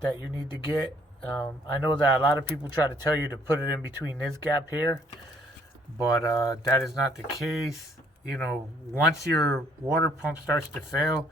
that you need to get. I know that a lot of people try to tell you to put it in between this gap here, but that is not the case. Once your water pump starts to fail,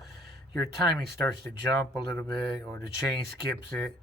your timing starts to jump a little bit, or the chain skips it,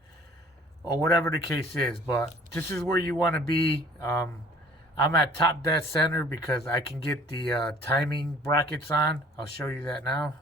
or whatever the case is. But this is where you want to be. I'm at top dead center because I can get the timing brackets on. I'll show you that now.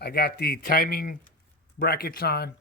I got the timing brackets on.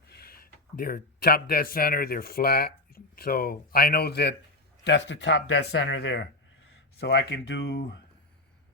They're top dead center. They're flat. So I know that that's the top dead center there. So I can do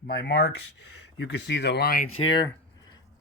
my marks. You can see the lines here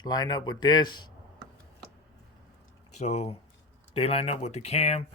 line up with this. So they line up with the cam.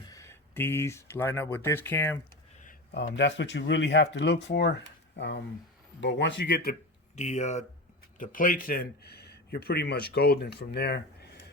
These line up with this cam. That's what you really have to look for. But once you get the plates in, you're pretty much golden from there.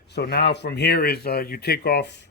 So now from here is you take off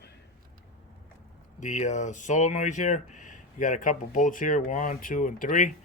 the solenoids here. You got a couple bolts here, 1, 2, and 3.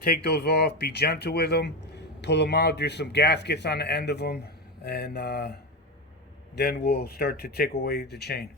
Take those off. Be gentle with them. Pull them out. There's some gaskets on the end of them, and then we'll start to take away the chain.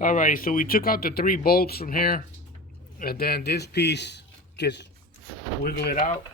All right. So we took out the 3 bolts from here, and then this piece, just wiggle it out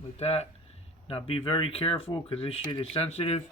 like that. Now be very careful, because this shit is sensitive.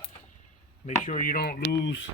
Make sure you don't lose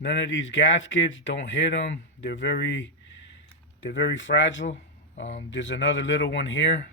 none of these gaskets. Don't hit them. They're very fragile. There's another little one here.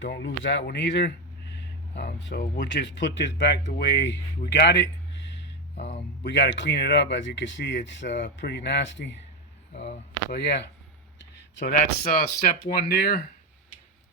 Don't lose that one either. So we'll just put this back the way we got it. We got to clean it up. As you can see, it's pretty nasty. But yeah. So that's step 1 there.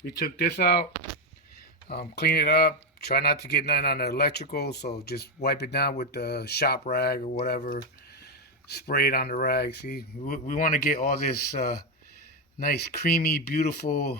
We took this out. Clean it up. Try not to get nothing on the electrical, so just wipe it down with the shop rag or whatever. Spray it on the rag. See, we want to get all this nice, creamy, beautiful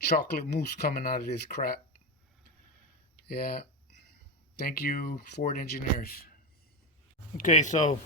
chocolate mousse coming out of this crap. Yeah. Thank you, Ford engineers. Okay, so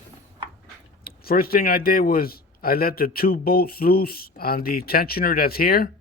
first thing I did was I let the 2 bolts loose on the tensioner that's here,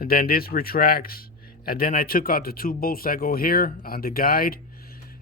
and then this retracts. And then I took out the 2 bolts that go here on the guide.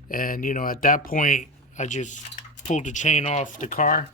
And, at that point, I just pulled the chain off the car.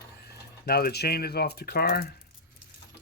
Now the chain is off the car.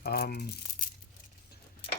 I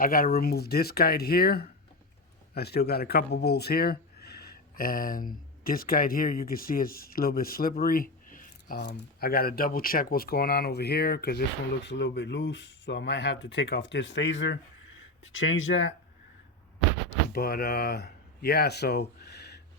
got to remove this guide here. I still got a couple bolts here. And this guide here, you can see it's a little bit slippery. I got to double check what's going on over here, because this one looks a little bit loose. So I might have to take off this phaser to change that. But yeah, so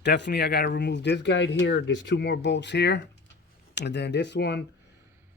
definitely I got to remove this guide here. There's 2 more bolts here, and then this one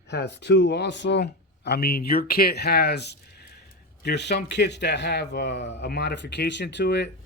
has 2 also. I mean, your kit has, there's some kits that have a modification to it.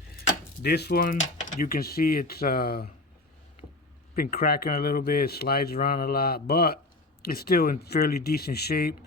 This one, you can see it's been cracking a little bit, it slides around a lot, but it's still in fairly decent shape.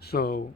So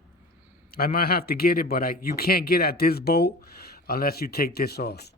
I might have to get it, but you can't get at this bolt unless you take this off.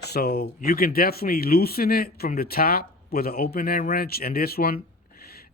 So you can definitely loosen it from the top with an open end wrench and this one,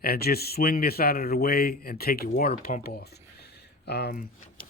and just swing this out of the way and take your water pump off.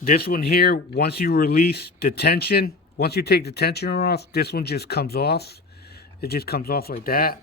This one here, once you release the tension, once you take the tensioner off, this one just comes off. It just comes off like that.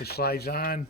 It slides on,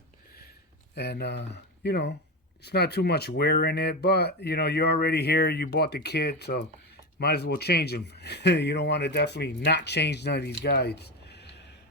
and you know, it's not too much wear in it, but you know, you're already here, you bought the kit, so might as well change them. You don't want to definitely not change none of these guides.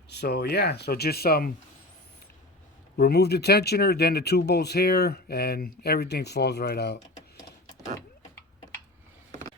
So yeah, so just remove the tensioner, then the 2 bolts here, and everything falls right out.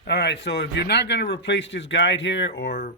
Alright, so if you're not going to replace this guide here or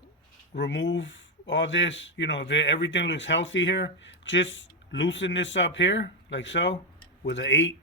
remove all this, you know, if everything looks healthy here, just loosen this up here, like so, with an 8.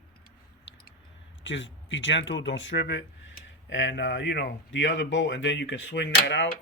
Just be gentle, don't strip it. And, you know, the other bolt, and then you can swing that out.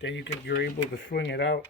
Then you're able to swing it out.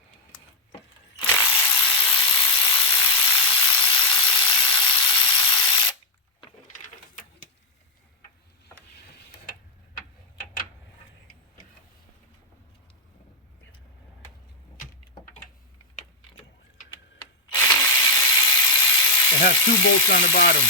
It has 2 bolts on the bottom.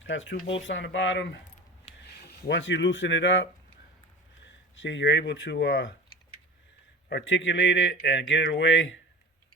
It has 2 bolts on the bottom. Once you loosen it up, see, you're able to articulate it and get it away.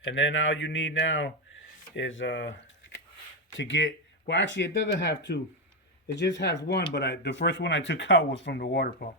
And then all you need now is to get, well, actually it doesn't have 2. It just has 1, but the first one I took out was from the water pump.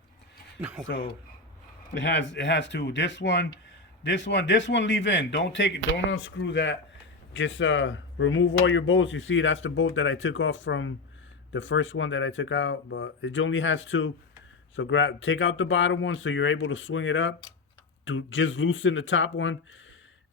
So it has 2. This one leave in. Don't unscrew that. Just remove all your bolts. You see, that's the bolt that I took off from the first one that I took out, but it only has 2. So take out the bottom one so you're able to swing it up. Just loosen the top one,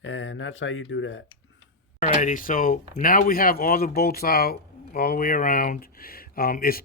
and that's how you do that. Alrighty, so now we have all the bolts out all the way around. It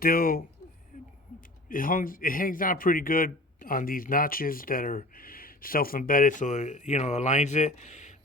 hangs down pretty good on these notches that are self-embedded, so it, you know, aligns it.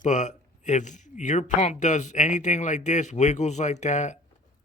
But if your pump does anything like this, wiggles like that,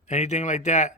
anything like that,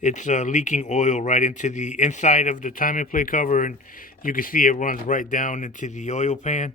it's leaking oil right into the inside of the timing plate cover, and you can see it runs right down into the oil pan.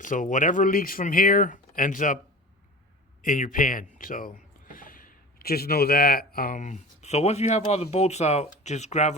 So whatever leaks from here ends up in your pan. So just know that. So once you have all the bolts out, just grab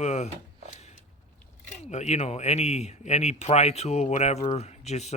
you know, any pry tool, whatever, just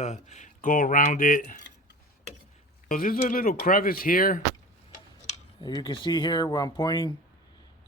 go around it. So there's a little crevice here. You can see here where I'm pointing.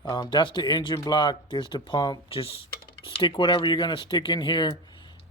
That's the engine block. There's the pump. Just stick whatever you're gonna stick in here,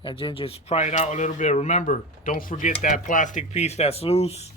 and then just pry it out a little bit. Remember, don't forget that plastic piece that's loose,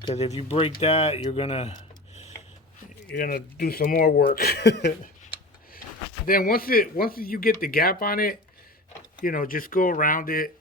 because if you break that, you're gonna do some more work. Then once you get the gap on it, you know, just go around it,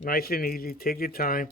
nice and easy. Take your time,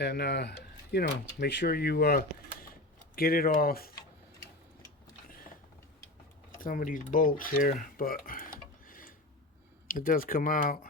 and you know, make sure you get it off some of these bolts here, but it does come out.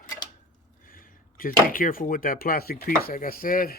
Just be careful with that plastic piece, like I said.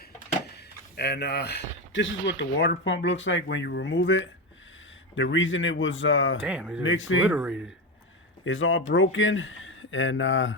And this is what the water pump looks like when you remove it. The reason it was mixing obliterated is all broken, and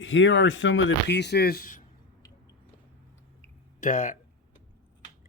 here are some of the pieces that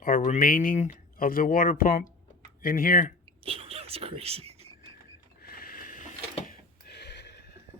are remaining of the water pump in here. That's crazy.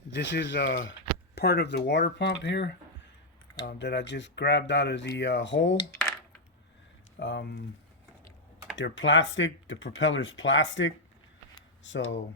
This is part of the water pump here that I just grabbed out of the hole. They're plastic. The propeller's plastic. So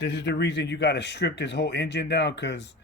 this is the reason you got to strip this whole engine down, because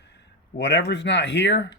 whatever's not here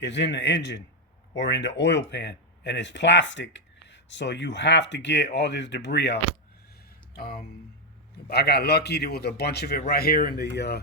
is in the engine or in the oil pan, and it's plastic. So you have to get all this debris out. I got lucky. There was a bunch of it right here in the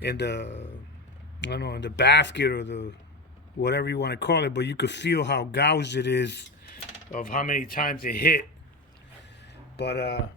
I don't know, in the basket or the whatever you want to call it, but you could feel how gouged it is of how many times it hit. But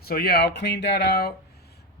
so yeah, I'll clean that out,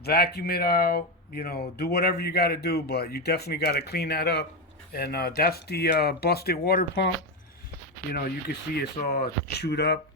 vacuum it out, you know, do whatever you got to do, but you definitely got to clean that up. And that's the busted water pump. You know, you can see it's all chewed up,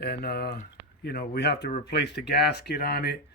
and you know, we have to replace the gasket on it,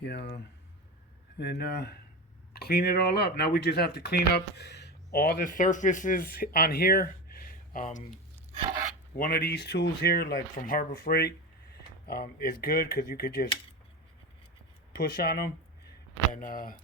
you know, and clean it all up. Now we just have to clean up all the surfaces on here. One of these tools here, like from Harbor Freight, is good because you could just push on them, and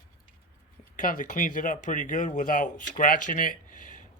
kind of cleans it up pretty good without scratching it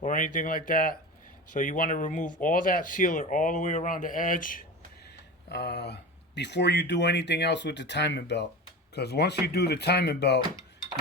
or anything like that. So you want to remove all that sealer all the way around the edge before you do anything else with the timing belt. Because once you do the timing belt,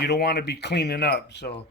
you don't want to be cleaning up. So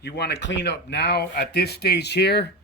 you want to clean up now at this stage here.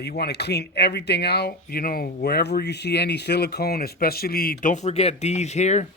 You want to clean everything out, you know, wherever you see any silicone, especially, don't forget these here.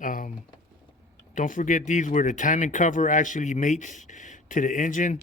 Don't forget these where the timing cover actually mates to the engine.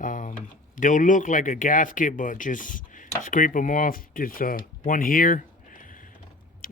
They'll look like a gasket, but just scrape them off. Just one here.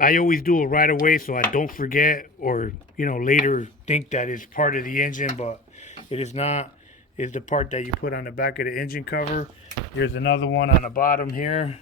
I always do it right away so I don't forget, or you know, later think that it's part of the engine, but it is not. It's the part that you put on the back of the engine cover. There's another one on the bottom here.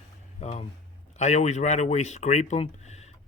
I always right away scrape them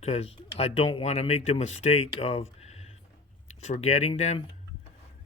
because I don't want to make the mistake of forgetting them,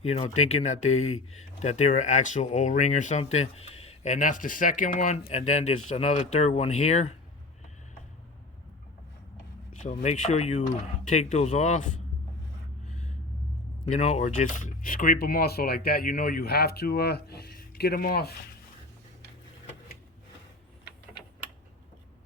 you know, thinking that they were actual O-ring or something. And that's the second one, and then there's another third one here. So make sure you take those off, you know, or just scrape them off. So like that, you know, you have to get them off.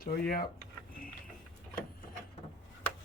So yeah,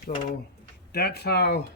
so that's how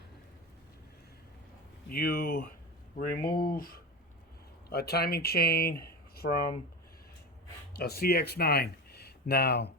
you remove a timing chain from a Cx-9. Now,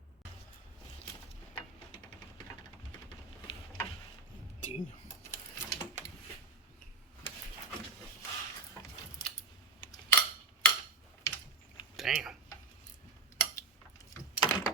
damn.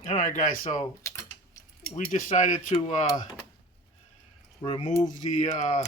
Alright guys, so we decided to remove the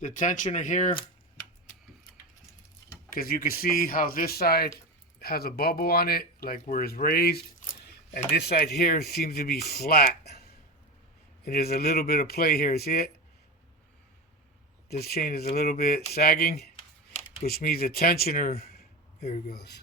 tensioner here, because you can see how this side has a bubble on it, like where it's raised, and this side here seems to be flat, and there's a little bit of play here. See it? This chain is a little bit sagging, which means the tensioner, there it goes,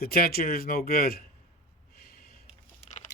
the tensioner is no good.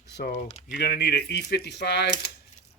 So you're gonna need an E55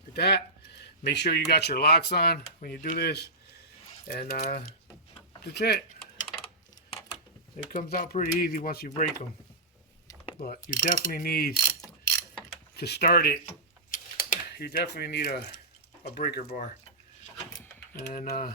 with that. Make sure you got your locks on when you do this, and that's it. It comes out pretty easy once you break them, but you definitely need to start it. You definitely need a breaker bar, and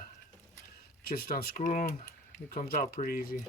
just unscrew them. It comes out pretty easy.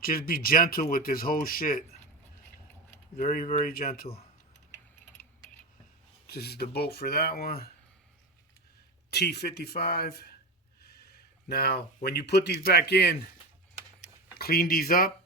Just be gentle with this whole shit. Very, very gentle. This is the bolt for that one. T55. Now, when you put these back in, clean these up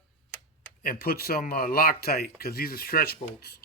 and put some Loctite, because these are stretch bolts.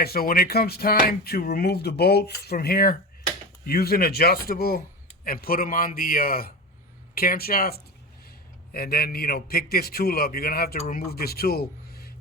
Okay, so when it comes time to remove the bolts from here, use an adjustable and put them on the camshaft. And then, you know, pick this tool up. You're going to have to remove this tool,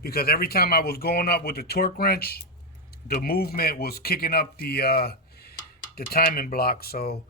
because every time I was going up with the torque wrench, the movement was kicking up the timing block. So,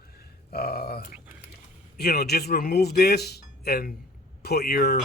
you know, just remove this and put your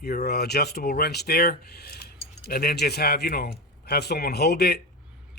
adjustable wrench there. And then just have, you know, have someone hold it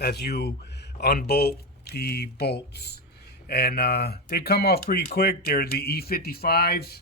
as you unbolt the bolts. And they come off pretty quick. They're the E55s.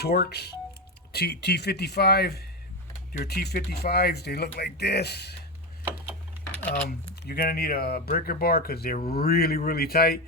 Torx T55. Your T55s, they look like this. You're gonna need a breaker bar because they're really, really tight.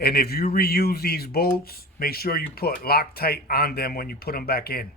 And if you reuse these bolts, make sure you put Loctite on them when you put them back in.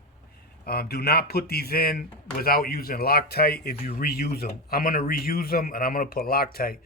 Do not put these in without using Loctite if you reuse them. I'm going to reuse them and I'm going to put Loctite.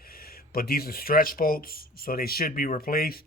But these are stretch bolts, so they should be replaced.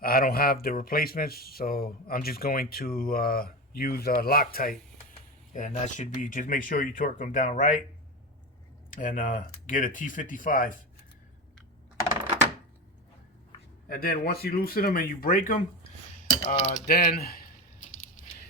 I don't have the replacements, so I'm just going to use Loctite. And that should be, just make sure you torque them down right. And get a T55. And then once you loosen them and you break them, then,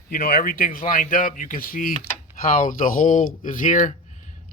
you know, everything's lined up. You can see how the hole is here,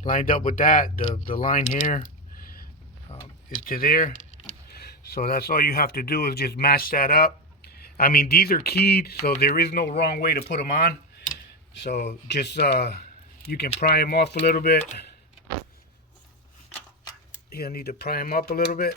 lined up with that. The line here is to there. So that's all you have to do is just match that up. I mean, these are keyed, so there is no wrong way to put them on. So just, you can pry them off a little bit. You'll need to pry them up a little bit.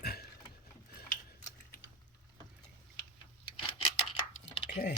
Okay.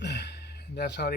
And that's how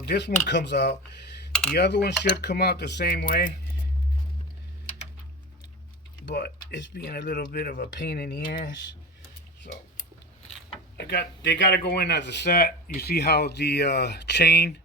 this one comes out. The other one should come out the same way, but it's being a little bit of a pain in the ass. So they got to go in as a set. You see how the chain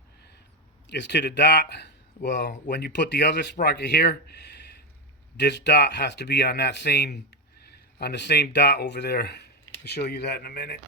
is to the dot? Well, when you put the other sprocket here, this dot has to be on that same, on the same dot over there. I'll show you that in a minute.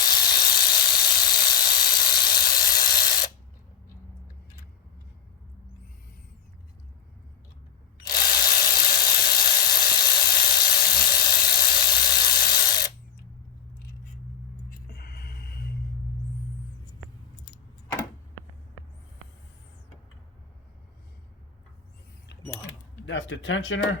Wow. That's the tensioner.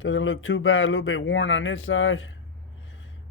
Doesn't look too bad, a little bit worn on this side.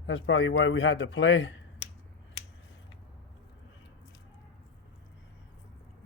That's probably why we had to play.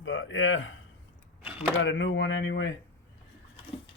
But yeah, we got a new one anyway.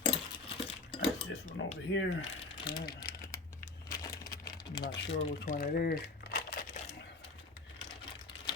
That's this one over here. I'm not sure which one it is.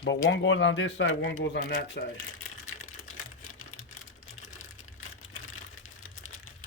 But one goes on this side, one goes on that side.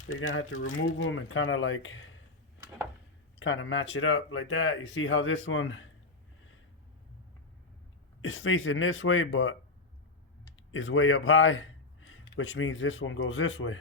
You're gonna have to remove them and kind of match it up like that. You see how this one is facing this way, but is way up high, which means this one goes this way.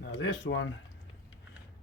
Now this one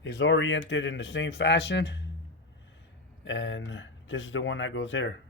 is oriented in the same fashion, and this is the one that goes here.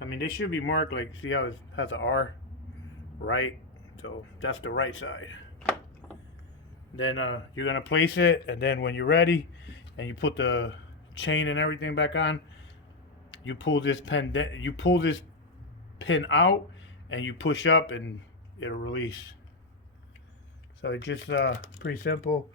I mean, they should be marked, like, see how it has an R, right? So that's the right side. Then you're gonna place it, and then when you're ready and you put the chain and everything back on, you pull this pin out and you push up and it'll release. So it's just pretty simple.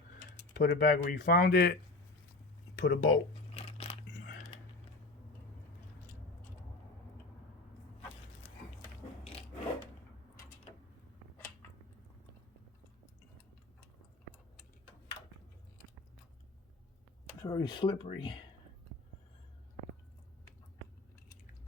Put it back where you found it, put a bolt. It's very slippery.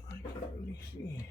I can't really see.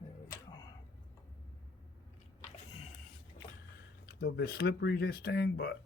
There we go. A little bit slippery, this thing, but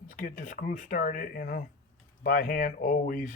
let's get the screw started, you know, by hand always.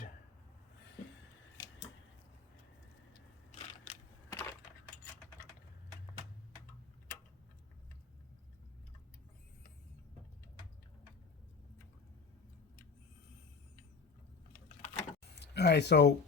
All right, so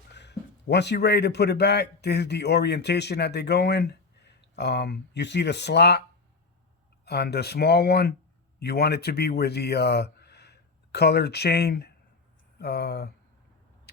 once you're ready to put it back, this is the orientation that they go in. You see the slot on the small one. You want it to be where the colored chain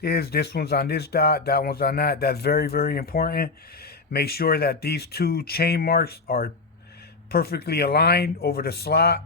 is. This one's on this dot, that one's on that. That's very, very important. Make sure that these two chain marks are perfectly aligned over the slot.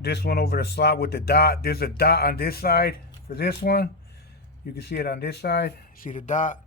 This one over the slot with the dot. There's a dot on this side for this one. You can see it on this side. See the dot?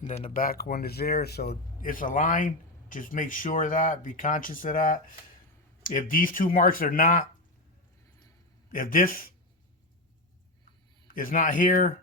And then the back one is there. So it's aligned. Just make sure of that. Be conscious of that. If these two marks are not, if this is not here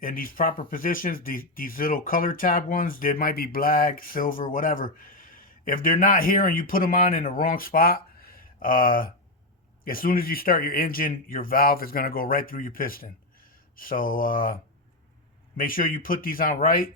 in these proper positions, these little color tab ones, they might be black, silver, whatever. If they're not here and you put them on in the wrong spot, as soon as you start your engine, your valve is going to go right through your piston. So make sure you put these on right.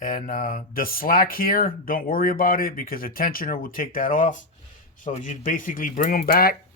And the slack here, don't worry about it because the tensioner will take that off. So you basically bring them back.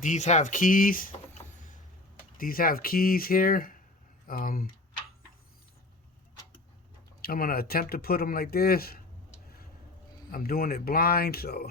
These have keys. These have keys here. I'm going to attempt to put them like this. I'm doing it blind, so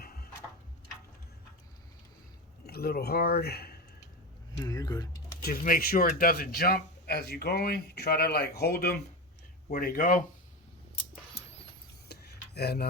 a little hard. You're good. Just make sure it doesn't jump as you're going. Try to like hold them where they go. And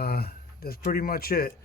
that's pretty much it.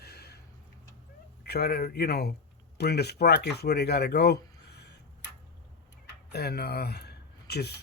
Try to, you know, bring the sprockets where they gotta go. And just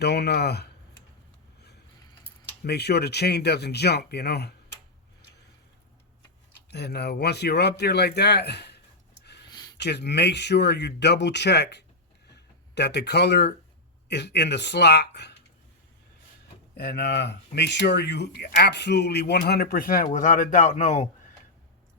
don't make sure the chain doesn't jump, you know. And once you're up there like that, just make sure you double check that the color is in the slot. And make sure you absolutely 100% without a doubt know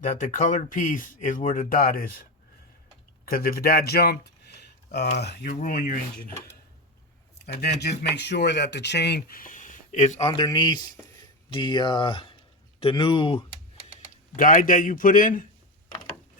that the colored piece is where the dot is. Because if that jumped, you ruin your engine. And then just make sure that the chain is underneath the new guide that you put in.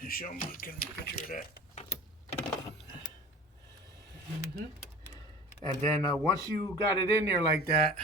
And show them, get a picture of that. And then once you got it in there like that,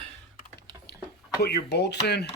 put your bolts in.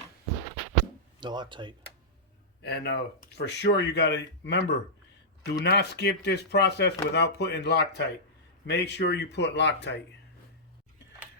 A lot tight. And for sure you got to remember, do not skip this process without putting Loctite. Make sure you put Loctite.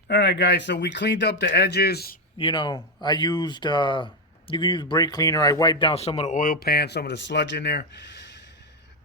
Alright guys, so we cleaned up the edges. You know, I used, you can use brake cleaner. I wiped down some of the oil pan, some of the sludge in there.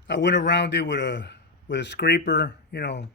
I went around it with a scraper, you know,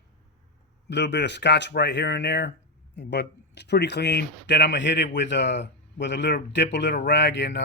a little bit of Scotch-Brite here and there. But it's pretty clean. Then I'm going to hit it with a little, dip a little rag in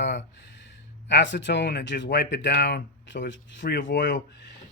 acetone and just wipe it down so it's free of oil.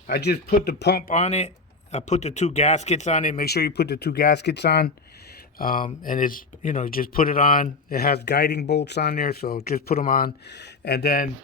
I just put the pump on it. I put the two gaskets on it. Make sure you put the two gaskets on. And it's, you know, just put it on. It has guiding bolts on there, so just put them on. And then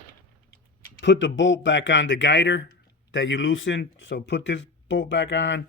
put the bolt back on the guider that you loosened. So put this bolt back on,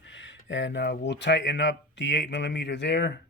and we'll tighten up the 8mm there.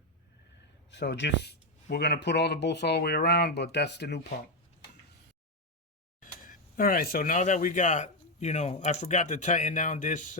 So just, we're going to put all the bolts all the way around, but that's the new pump. Alright, so now that we got, you know, I forgot to tighten down this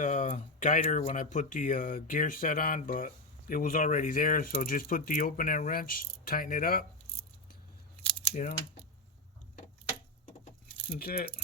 guider when I put the gear set on, but it was already there. So just put the open end wrench, tighten it up, you know. That's it.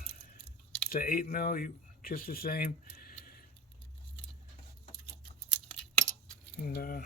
It's an 8mm, just the same. And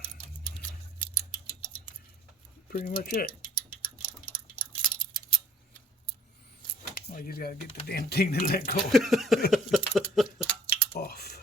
pretty much it. I just gotta get the damn thing to let go. Off.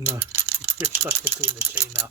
No, you're stuck between the chain now.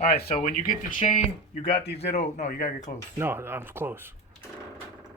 Alright, so when you get the chain, you got these little, no, you gotta get close. No, I'm close.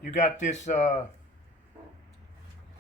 You got this,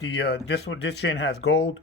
this chain has gold.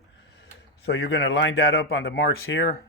So you're gonna line that up on the marks here.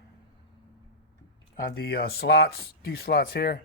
On the slots, these slots here.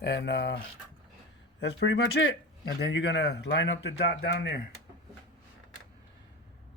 And that's pretty much it. And then you're gonna line up the dot down there.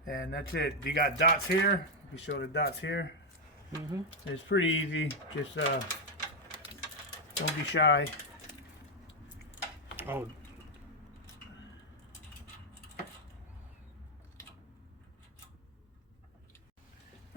And that's it. You got dots here. You can show the dots here. It's pretty easy. Just don't be shy. Oh.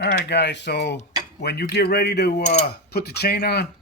Alright guys, so when you get ready to put the chain on,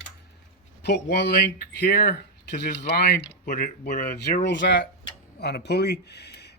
put one link here to this line where the zero's at on the pulley,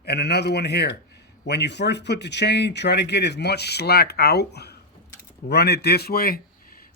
and another one here. When you first put the chain, try to get as much slack out. Run it this way,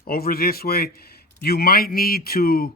over this way. You might need to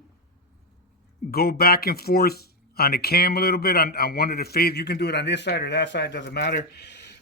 go back and forth on the cam a little bit on one of the phases. You can do it on this side or that side, doesn't matter.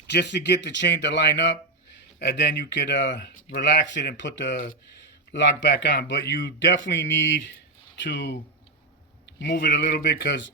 just to get the chain to line up, and then you could relax it and put the lock back on. But you definitely need to move it a little bit because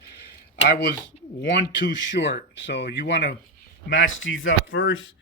I was one too short. So you want to match these up first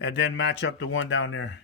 and then match up the one down there.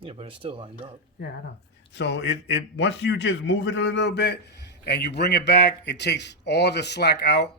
Yeah, but it's still lined up. Yeah, I know. So it once you just move it a little bit and you bring it back, it takes all the slack out.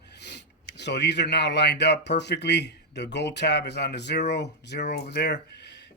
So these are now lined up perfectly. The gold tab is on the zero over there.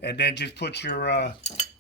And then just put your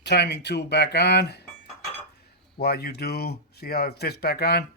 timing tool back on while you do, see how it fits back on?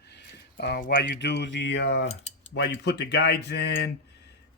While you do the, while you put the guides in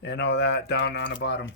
and all that down on the bottom.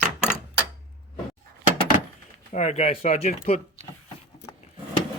Alright guys, so I just put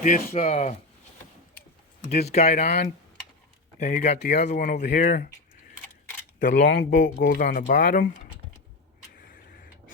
this this guide on. Then you got the other one over here. The long bolt goes on the bottom.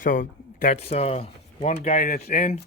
So that's one guide that's in.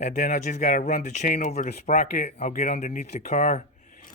And then I just gotta run the chain over the sprocket. I'll get underneath the car.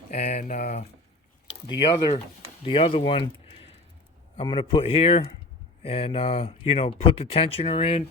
And the other one I'm gonna put here. And you know, put the tensioner in,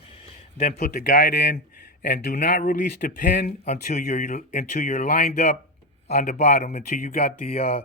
then put the guide in, and do not release the pin until you're lined up on the bottom, until you got the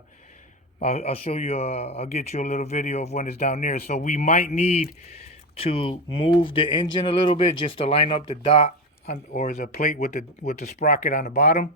I'll show you I'll get you a little video of when it's down there. So we might need to move the engine a little bit just to line up the dot on, or the plate with the sprocket on the bottom,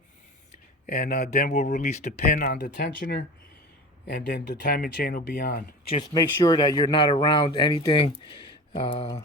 and then we'll release the pin on the tensioner, and then the timing chain will be on. Just make sure that you're not around anything. There's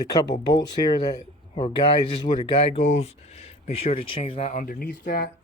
a couple bolts here that, or guides, this is where the guide goes. Make sure the chain's not underneath that.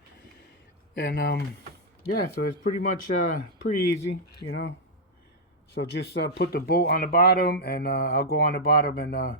And yeah, so it's pretty much pretty easy, you know. So just put the bolt on the bottom, and I'll go on the bottom and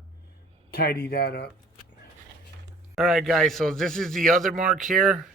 tidy that up. All right guys, so this is the other mark here.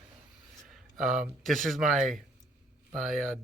This is my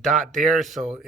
dot there. So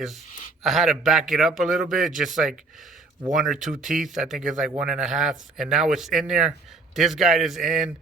I had to back it up a little bit, just like 1 or 2 teeth. I think it's like 1.5, and now it's in there. This guide is in.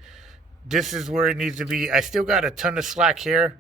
This is where it needs to be. I still got a ton of slack here,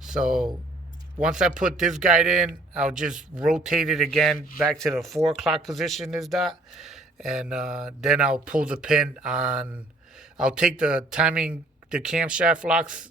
so once I put this guide in, I'll just rotate it again back to the 4 o'clock position, this dot, and then I'll pull the pin on. I'll take the camshaft locks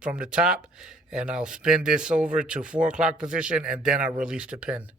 from the top, and I'll spin this over to 4 o'clock position, and then I'll release the pin.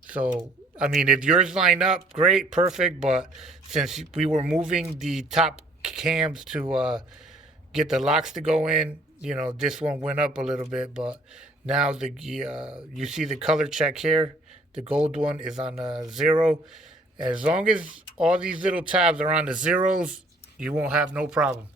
So, I mean, if yours line up, great, perfect, but since we were moving the top cams to get the locks to go in, you know, this one went up a little bit, but now you see the color check here. The gold one is on 0. As long as all these little tabs are on the zeros, you won't have no problem,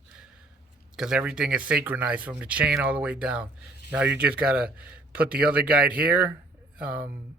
because everything is synchronized from the chain all the way down. Now you just gotta put the other guide here and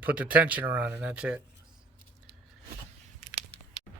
put the tensioner on, and that's it.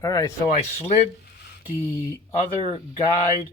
All right, so I slid the other guide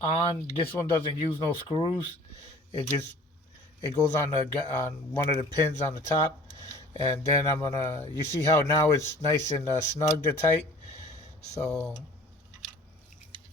on. This one doesn't use no screws. It goes on one of the pins on the top, and then I'm gonna. You see how now it's nice and snug and tight. So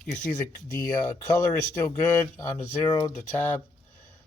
you see the color is still good on the 0, the tab.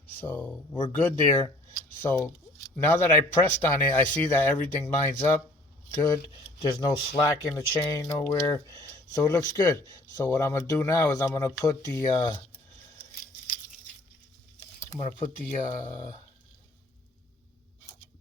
So we're good there. So now that I pressed on it, I see that everything lines up good. There's no slack in the chain nowhere. So it looks good. So what I'm gonna do now is I'm gonna put the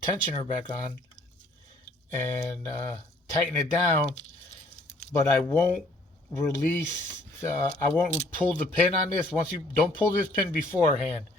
tensioner back on and tighten it down, but I won't release. I won't pull the pin on this. Once you don't pull this pin beforehand,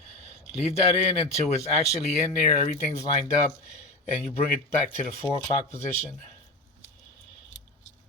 leave that in until it's actually in there. Everything's lined up, and you bring it back to the 4 o'clock position.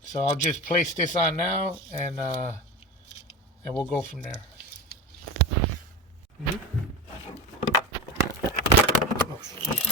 So I'll just place this on now, and we'll go from there. Oh, shit.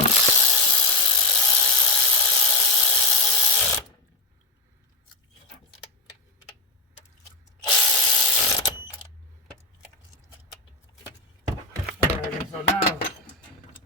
Alright, so now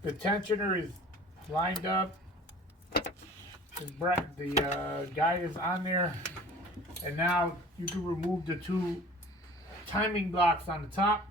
the tensioner is lined up. The guide is on there, and now you can remove the 2 timing blocks on the top.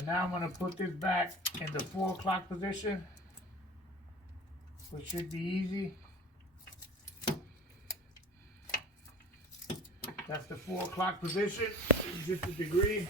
And now I'm going to put this back in the 4 o'clock position, which should be easy. That's the 4 o'clock position, just a degree.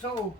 So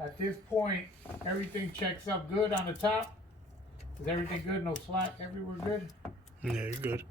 at this point, everything checks up good on the top. Is everything good? No slack? Everywhere good? Yeah, you're good.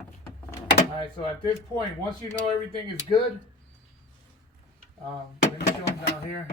Alright, so at this point, once you know everything is good, let me show them down here.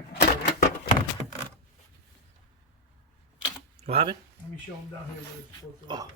What happened? Let me show them down here where it's supposed to look.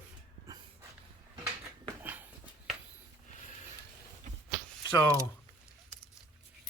So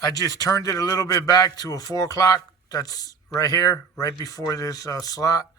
I just turned it a little bit back to a 4 o'clock. That's right here, right before this slot.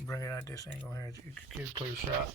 Bring it at this angle here. You can get a clear shot.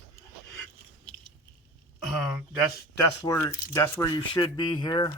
That's where you should be here.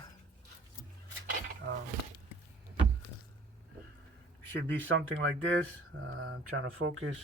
Should be something like this. I'm trying to focus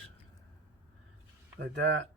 like that.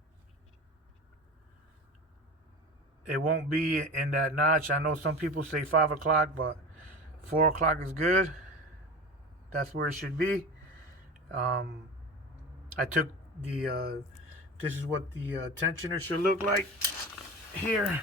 It won't be in that notch. I know some people say 5 o'clock, but 4 o'clock is good. That's where it should be. I took the, this is what the tensioner should look like here.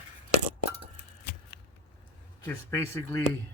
Just basically,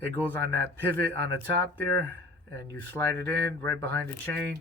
it goes on that pivot on the top there, and you slide it in right behind the chain,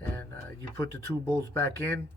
and you put the 2 bolts back in,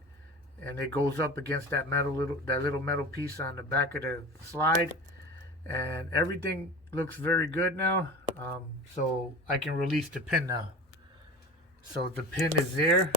and it goes up against that little metal piece on the back of the slide, and everything looks very good now. So I can release the pin now. So the pin is there.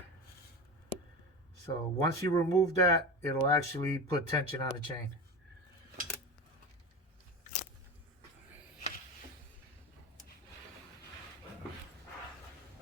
So once you remove that, it'll actually put tension on the chain.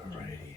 Alrighty.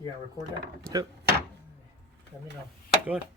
You gonna record that? Yep. Let me know. Go ahead.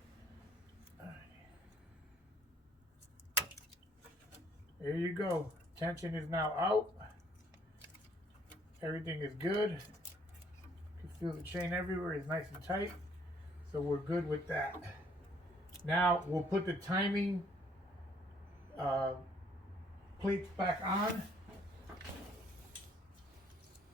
There you go. Tension is now out. Everything is good. You can feel the chain everywhere. It's nice and tight. So we're good with that. Now we'll put the timing plates back on.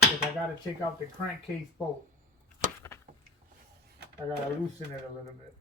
Because I got to take out the crankcase bolt. I got to loosen it a little bit.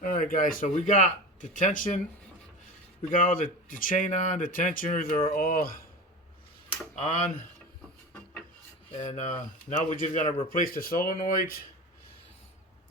Alright guys, so we got the tension, we got all the chain on, the tensioners are all on, and now we're just going to replace the solenoids.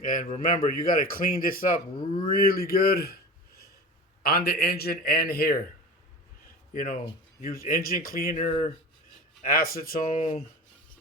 And remember, you got to clean this up really good on the engine and here. You know, use engine cleaner, acetone,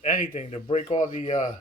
anything to break all the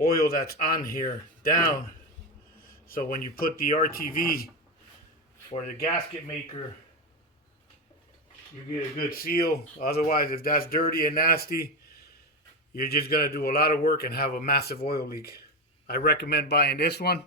oil that's on here down. So when you put the RTV or the gasket maker, you get a good seal. Otherwise, if that's dirty and nasty, you're just going to do a lot of work and have a massive oil leak. I recommend buying this one.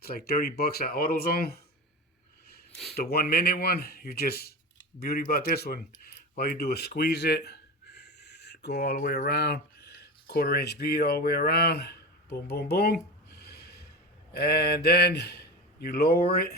It's like 30 bucks at AutoZone. The 1 minute one, you just, beauty about this one, all you do is squeeze it, go all the way around, 1/4 inch bead all the way around, boom, boom, boom. And then you lower it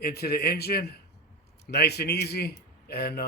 into the engine, nice and easy, and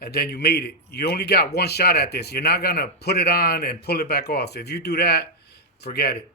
then you made it. You only got one shot at this. You're not gonna put it on and pull it back off. If you do that, forget it.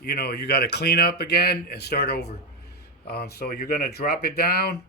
You know, you got to clean up again and start over. So you're gonna drop it down.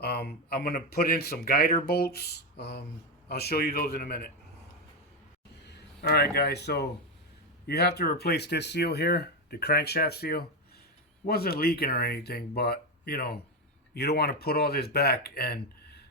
I'm gonna put in some guider bolts. I'll show you those in a minute. All right, guys. So you have to replace this seal here. The crankshaft seal wasn't leaking or anything, but you know, you don't want to put all this back and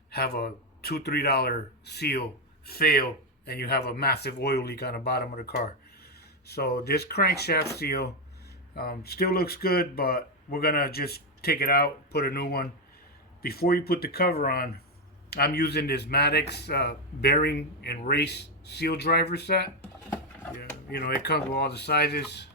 have a $2-3 seal fail and you have a massive oil leak on the bottom of the car. So this crankshaft seal still looks good, but we're gonna just take it out, put a new one. Before you put the cover on, I'm using this Maddox bearing and race seal driver set. You know, it comes with all the sizes.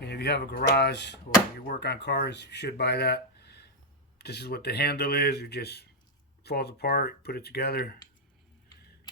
And if you have a garage or you work on cars, you should buy that. This is what the handle is. It just falls apart, put it together.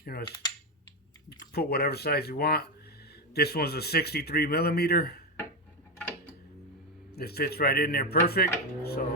You know, put whatever size you want. This one's a 63 millimeter. It fits right in there perfect. So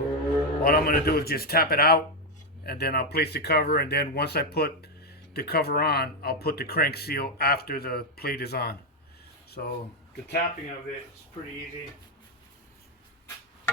all I'm gonna do is just tap it out, and then I'll place the cover, and then once I put the cover on, I'll put the crank seal after the plate is on. So the tapping of it is pretty easy.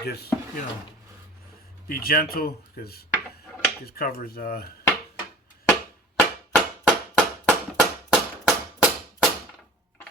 Just, you know, be gentle, because this covers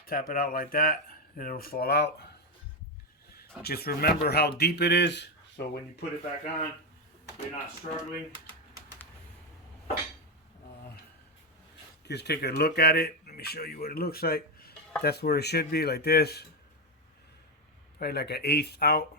tap it out like that and it'll fall out. Just remember how deep it is, so when you put it back on, you're not struggling. Just take a look at it. Let me show you what it looks like. That's where it should be, like this. Probably like an eighth out.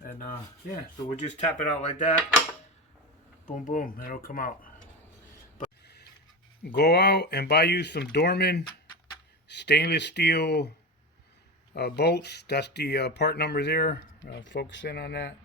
And yeah, so we'll just tap it out like that. Boom, boom, and it'll come out. But go out and buy you some Dorman stainless steel bolts. That's the part number there. Focus in on that.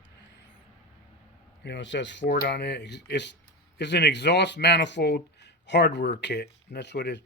You know, it says Ford on it. It's an exhaust manifold hardware kit, and that's what it's.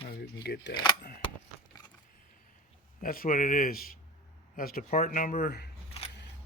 Now you can get that. That's what it is. That's the part number.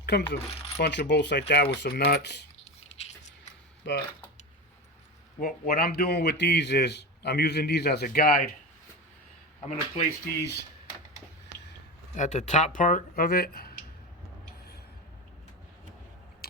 Comes with a bunch of bolts like that with some nuts. But what I'm doing with these is I'm using these as a guide. I'm going to place these at the top part of it.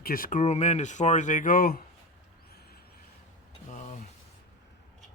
Just screw them in as far as they go.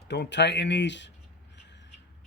Don't tighten these.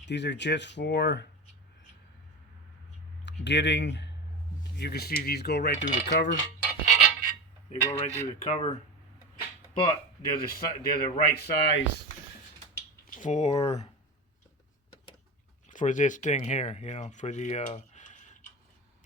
These are just for getting, you can see these go right through the cover. They go right through the cover. But they're the right size for this thing here, you know, for the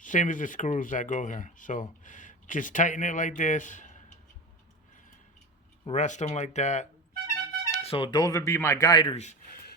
same as the screws that go here. So just tighten it like this, rest them like that. So those would be my guiders.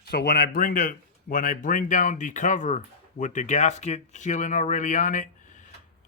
So when I bring down the cover with the gasket sealing already on it,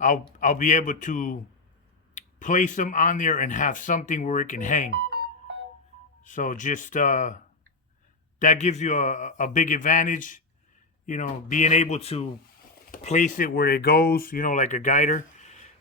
I'll be able to place them on there and have something where it can hang. So just that gives you a big advantage, you know, being able to place it where it goes, you know, like a guider.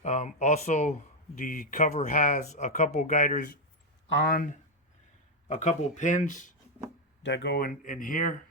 Also, the cover has a couple guiders on, a couple pins that go in here,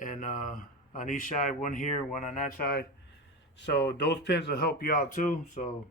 and on each side, one here, one on that side. So those pins will help you out too. So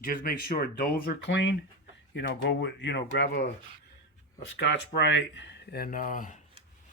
just make sure those are clean. You know, go with, you know, grab a Scotch-Brite and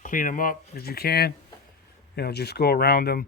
clean them up if you can. You know, just go around them.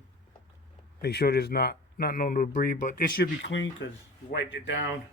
Make sure there's not no debris, but this should be clean because you wiped it down.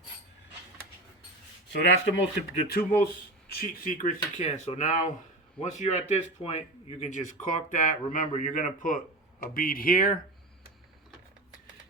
So that's the two most cheap secrets you can. So now, once you're at this point, you can just caulk that. Remember, you're gonna put a bead here.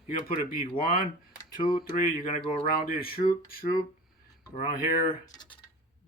You're gonna put a bead 1, 2, 3. You're gonna go around it, shoop, around here,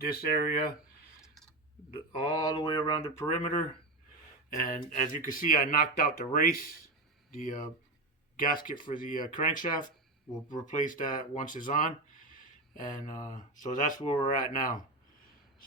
this area, all the way around the perimeter. And as you can see, I knocked out the race, the gasket for the crankshaft. We'll replace that once it's on. And so that's where we're at now.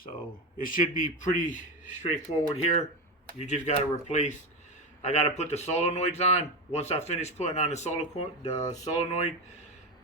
So it should be pretty straightforward here. You just got to replace, I got to put the solenoids on. Once I finish putting on the solenoid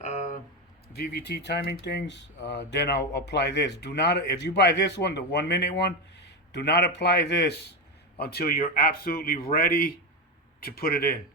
VVT timing things, then I'll apply this. Do not, if you buy this one, the 1 minute one, do not apply this until you're absolutely ready to put it in.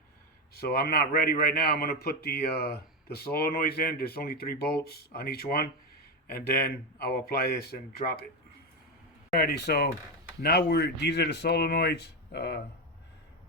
So I'm not ready right now. I'm going to put the solenoids in. There's only 3 bolts on each one, and then I'll apply this and drop it. Alrighty, so now these are the solenoids.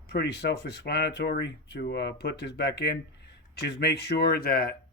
Pretty self-explanatory to put this back in. Just make sure that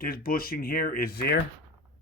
this bushing here is there,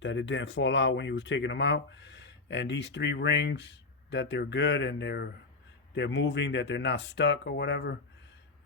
that it didn't fall out when you was taking them out, and these 3 rings, that they're good and they're moving, that they're not stuck or whatever.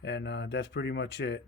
And that's pretty much it.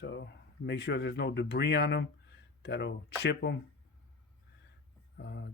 So make sure there's no debris on them that'll chip them.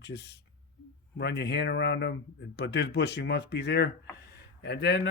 Just run your hand around them, but this bushing must be there. And then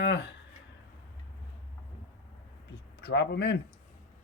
just drop them in,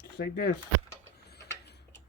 just like this.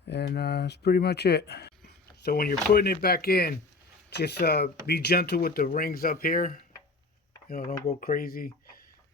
And that's pretty much it. So when you're putting it back in, just be gentle with the rings up here. You know, don't go crazy.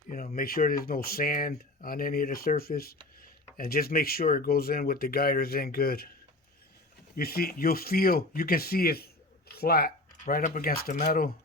You know, make sure there's no sand on any of the surface. and just make sure it goes in with the guiders in good. You see, you can see it's flat right up against the metal.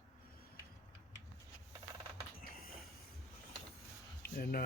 And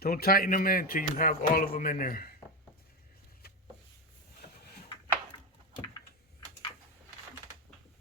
don't tighten them in until you have all of them in there.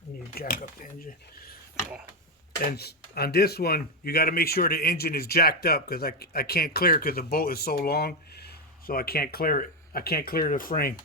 And you jack up the engine. And on this one, you got to make sure the engine is jacked up, because I can't clear it because the bolt is so long. So I can't clear it. I can't clear the frame.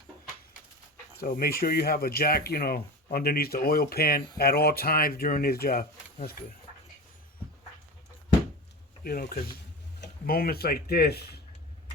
So make sure you have a jack, you know, underneath the oil pan at all times during this job. That's good. You know, because moments like this,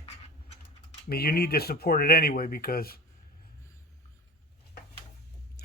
I mean, you need to support it anyway, because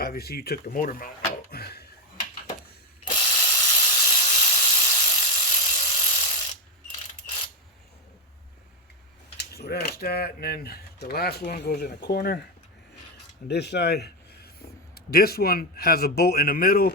obviously you took the motor mount out. So that's that, and then the last one goes in the corner on this side. This one has a bolt in the middle,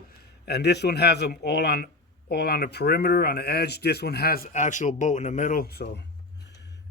and this one has them all on the perimeter, on the edge. This one has actual bolt in the middle, so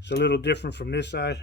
it's a little different from this side.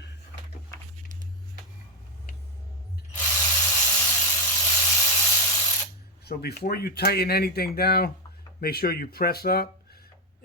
So before you tighten anything down, make sure you press up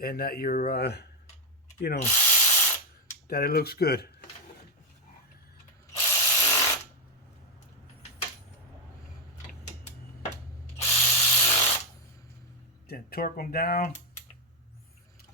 and that you're, you know, that it looks good. Then torque them down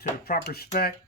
to the proper spec.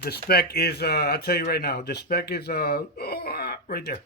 The spec is, I'll tell you right now, the spec is right there.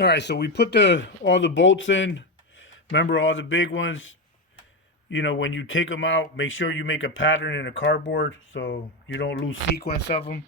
All right, so we put all the bolts in. Remember, all the big ones, you know, when you take them out, make sure you make a pattern in the cardboard so you don't lose sequence of them.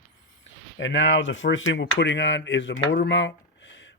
And now the first thing we're putting on is the motor mount.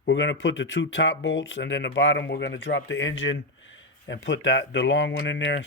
We're going to put the 2 top bolts, and then the bottom we're going to drop the engine and put the long one in there.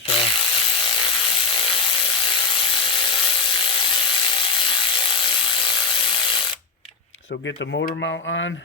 So get the motor mount on.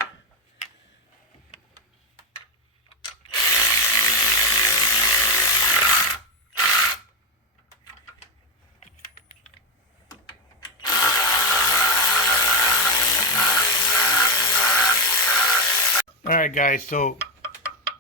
Alright guys, so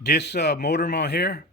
this motor mount here,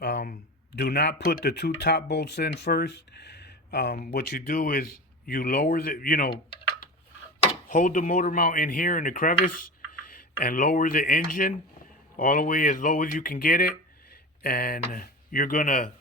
do not put the 2 top bolts in first. What you do is you lower hold the motor mount in here in the crevice and lower the engine all the way as low as you can get it, and you're gonna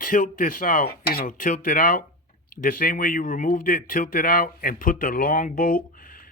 tilt this out, tilt it out the same way you removed it. Tilt it out and put the long bolt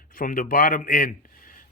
from the bottom in.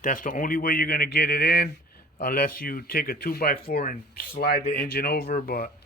That's the only way you're going to get it in, unless you take a 2x4 and slide the engine over, but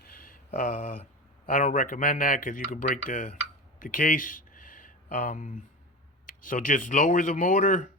I don't recommend that because you could break the case. So just lower the motor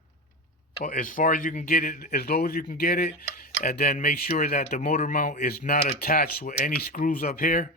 as far as you can get it, as low as you can get it, and then make sure that the motor mount is not attached with any screws up here.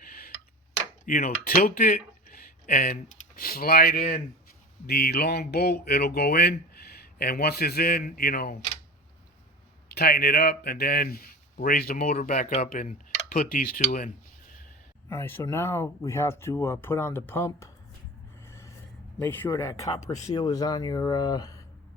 You know, tilt it and slide in the long bolt. It'll go in, and once it's in, you know, tighten it up and then raise the motor back up and put these two in. All right, so now we have to put on the pump. Make sure that copper seal is on your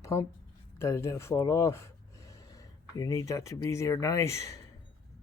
pump, that it didn't fall off. You need that to be there nice.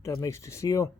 That makes the seal.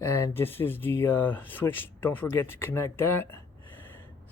And this is the switch. Don't forget to connect that.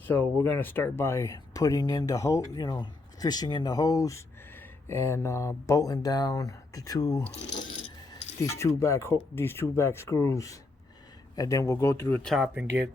So we're gonna start by putting in the hose, you know, fishing in the hose and bolting down these two back screws, and then we'll go through the top and get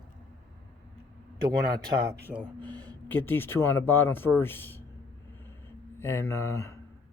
the one on top. So get these two on the bottom first, and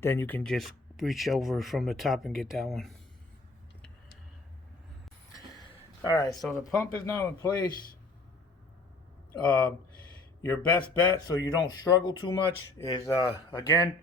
then you can just reach over from the top and get that one. Alright, so the pump is now in place. Your best bet, so you don't struggle too much, is again,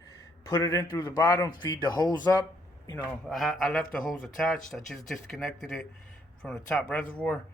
put it in through the bottom, feed the hose up. You know, I left the hose attached. I just disconnected it from the top reservoir.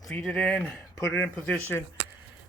Feed it in, put it in position,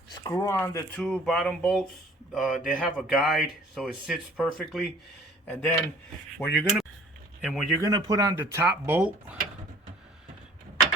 screw on the two bottom bolts. They have a guide, so it sits perfectly. And then when you're gonna put on the top bolt,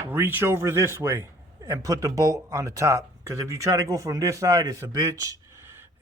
reach over this way and put the bolt on the top. Because if you try to go from this side, it's a bitch.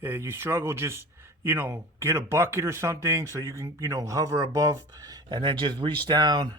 You struggle. Just, you know, get a bucket or something so you can, you know, hover above, and then just reach down,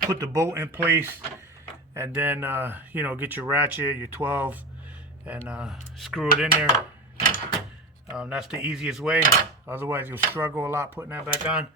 put the bolt in place, and then you know, get your ratchet, your 12, and screw it in there. That's the easiest way. Otherwise you'll struggle a lot putting that back on.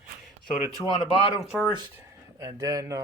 So the two on the bottom first, and then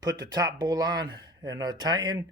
put the top bolt on and tighten.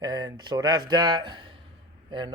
And so that's that. And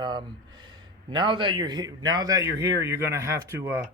now that you're here, you're gonna have to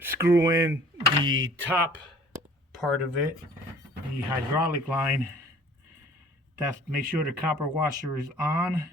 screw in the top part of it, the hydraulic line. Make sure the copper washer is on.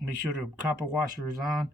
Make sure the copper washer is on.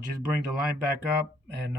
Just bring the line back up, and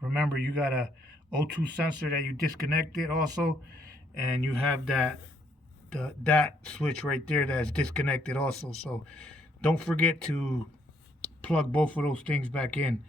remember, you got a O2 sensor that you disconnected also, and you have that switch right there that's disconnected also. So don't forget to plug both of those things back in,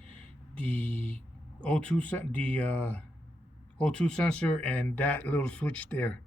the O2 sensor and that little switch there.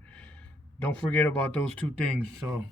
Don't forget about those two things. So,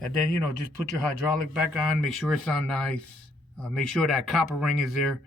and then, you know, just put your hydraulic back on, make sure it's on nice, make sure that copper ring is there,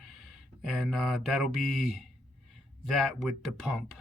and that'll be that with the pump.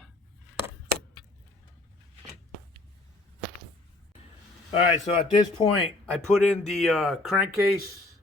Alright, so at this point I put in the crankcase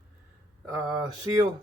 seal.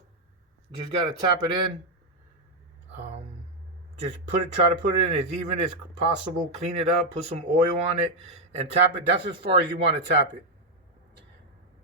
Just gotta tap it in. Just try to put it in as even as possible. Clean it up, put some oil on it, and tap it. That's as far as you want to tap it.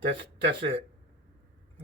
That's it.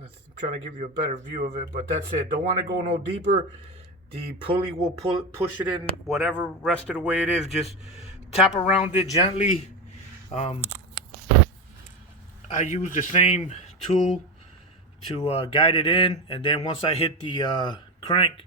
I'm trying to give you a better view of it, but that's it. Don't want to go no deeper. The pulley will push it in whatever rest of the way it is. Just tap around it gently. I use the same tool to guide it in, and then once I hit the crank,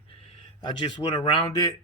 I just went around it.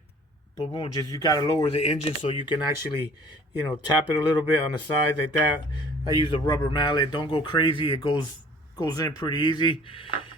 Boom, boom. Just, you gotta lower the engine so you can actually, you know, tap it a little bit on the side like that. I use a rubber mallet. Don't go crazy. It goes in pretty easy.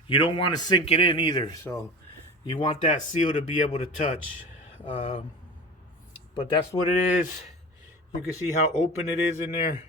You don't want to sink it in either, so you want that seal to be able to touch. But that's what it is. You can see how open it is in there.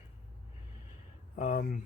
The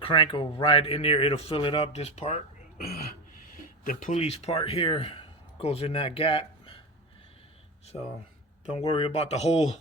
crank will ride in there. It'll fill it up. This part, the pulley's part here, goes in that gap. So don't worry about the hole.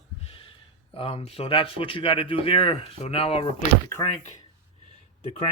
So that's what you got to do there. So now I'll replace the crank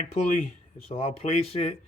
pulley. So I'll place it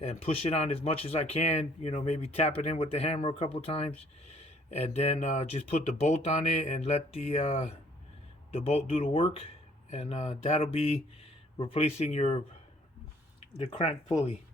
and push it on as much as I can. You know, maybe tap it in with the hammer a couple times, and then just put the bolt on it and let the bolt do the work, and that'll be replacing the crank pulley.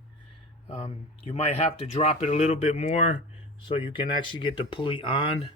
You might have to drop it a little bit more so you can actually get the pulley on,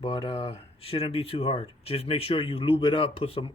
but shouldn't be too hard. Just make sure you lube it up, put some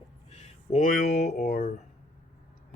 oil or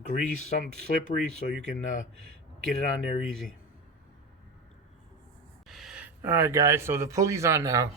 grease, something slippery, so you can get it on there easy. Alright guys, so the pulley's on now.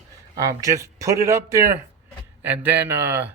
Just put it up there and then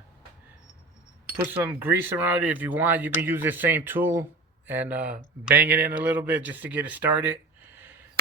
put some grease around it if you want. You can use the same tool and bang it in a little bit just to get it started.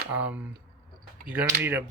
You're gonna need a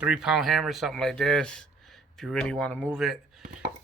3-pound hammer, something like this, if you really want to move it.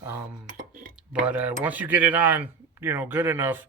But once you get it on, you know, good enough,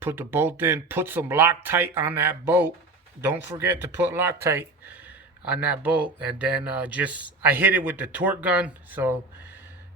put the bolt in, put some Loctite on that bolt. Don't forget to put Loctite on that bolt, and then I hit it with the torque gun, so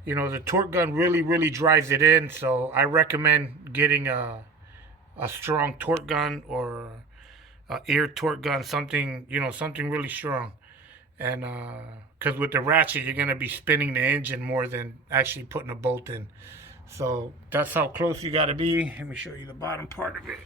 you know the torque gun really drives it in. So I recommend getting a strong torque gun or ear torque gun, something, you know, something really strong. And because with the ratchet you're gonna be spinning the engine more than actually putting a bolt in. So that's how close you got to be. Let me show you the bottom part of it.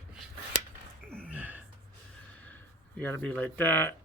You got to be like that.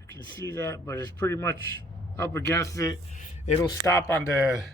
You can see that, but it's pretty much up against it. It'll stop on the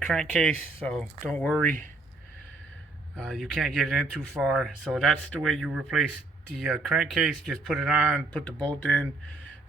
crankcase, so don't worry. You can't get it in too far. So that's the way you replace the crankcase. Just put it on, put the bolt in,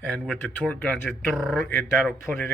and with the torque gun, just that'll pull it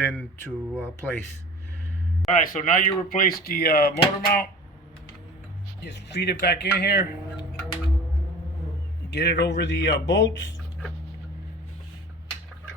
into place. All right, so now you replace the motor mount. Just feed it back in here. Get it over the bolts.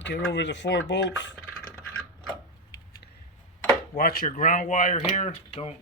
Get over the 4 bolts. Watch your ground wire here. Don't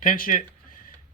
pinch it.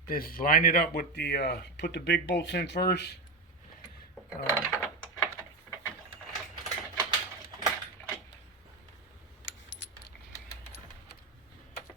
Just line it up with the put the big bolts in first.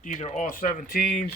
These are all 17s.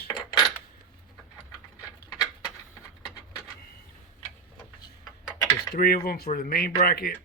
There's 3 of them for the main bracket.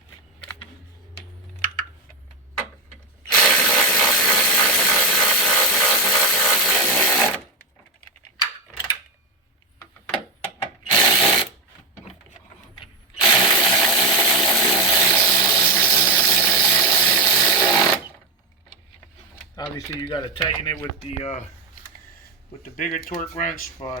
Obviously, you got to tighten it with the bigger torque wrench, but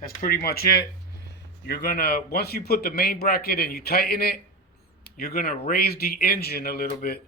that's pretty much it. You're gonna, once you put the main bracket and you tighten it, you're gonna raise the engine a little bit,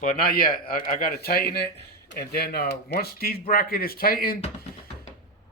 but not yet. I got to tighten it, and then once these bracket is tightened,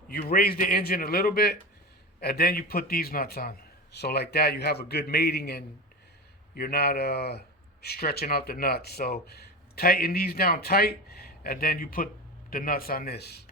you raise the engine a little bit, and then you put these nuts on. So like that, you have a good mating, and you're not stretching out the nuts. So tighten these down tight, and then you put the nuts on this.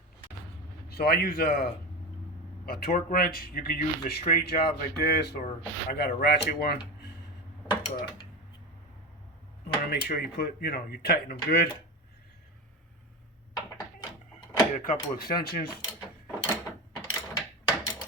So I use a torque wrench. You could use a straight job like this, or I got a ratchet one. But you want to make sure you put, you tighten them good. Get a couple extensions.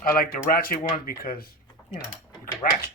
I like the ratchet ones because, you can ratchet.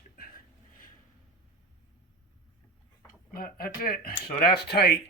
That's it. So that's tight.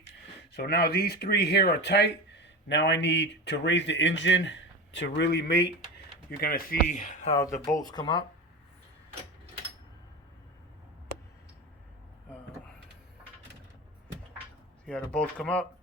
So now these 3 here are tight. Now I need to raise the engine to really mate. You're going to see how the bolts come up. See how the bolts come up?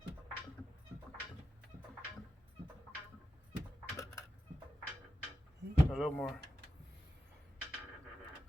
A little more.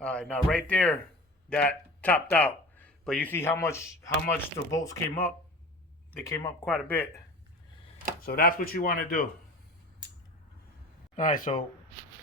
Alright, now right there, that topped out. But you see how much the bolts came up? They came up quite a bit. So that's what you want to do. Alright, so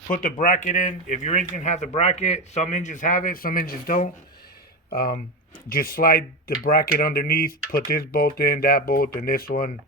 put the bracket in. If your engine has a bracket, some engines have it, some engines don't. Just slide the bracket underneath, put this bolt in, that bolt, and this one,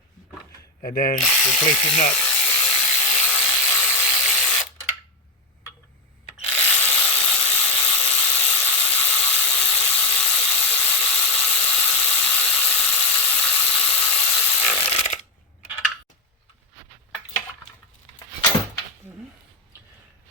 and then replace your nuts.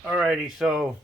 Alrighty, so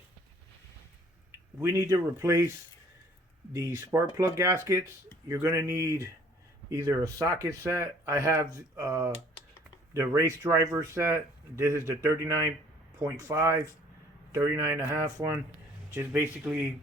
we need to replace the spark plug gaskets. You're going to need either a socket set. I have the race driver set. This is the 39.5, 39.5 one. Just basically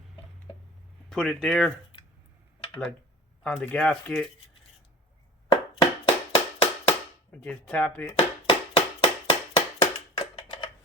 put it there, like on the gasket. Just tap it.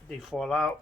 They fall out.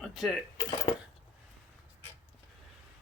That's it.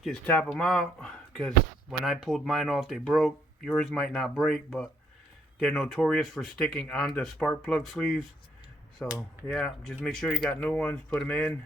Just tap them out, because when I pulled mine off they broke. Yours might not break, but they're notorious for sticking on the spark plug sleeves. So yeah, just make sure you got new ones, put them in.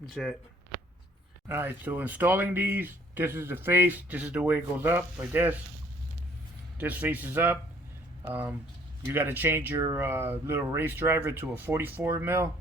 That's it. Alright, so installing these, this is the face. This is the way it goes up, like this. This faces up. You got to change your little race driver to a 44 mil,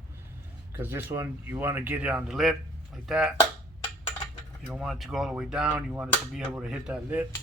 because this one you want to get it on the lip like that. You don't want it to go all the way down. You want it to be able to hit that lip.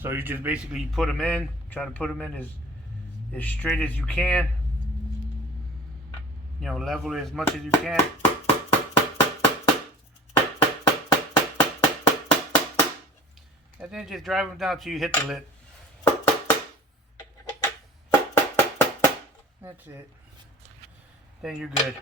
So you just basically put them in. Try to put them in as straight as you can. You know, level it as much as you can. And then just drive them down till you hit the lip. That's it. Then you're good.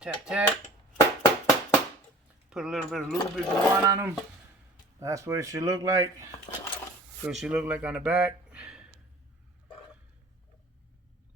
Tap, tap. Put a little bit of lube if you want on them. That's what it should look like. So it should look like on the back.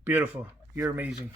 Beautiful. You're amazing.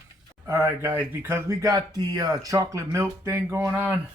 Alright guys, because we got the chocolate milk thing going on,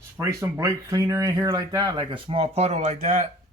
spray some brake cleaner in here like that, like a small puddle like that.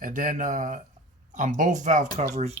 And then on both valve covers.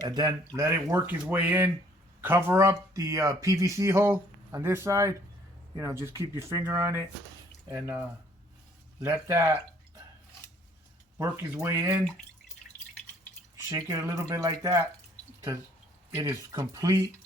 And then let it work its way in. Cover up the PVC hole on this side. You know, just keep your finger on it. And let that work its way in. Shake it a little bit like that, because it is complete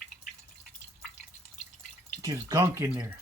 just gunk in there.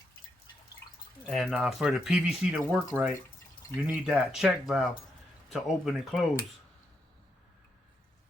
And for the PVC to work right, you need that check valve to open and close.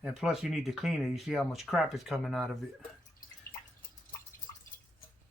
And plus you need to clean it. You see how much crap is coming out of it.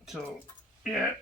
So yeah,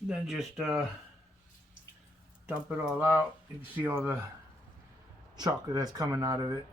then just dump it all out. You can see all the chocolate that's coming out of it.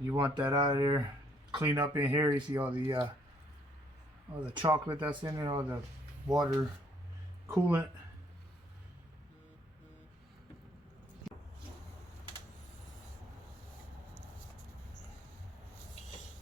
You want that out of here. Clean up in here. You see all the chocolate that's in there, all the water coolant.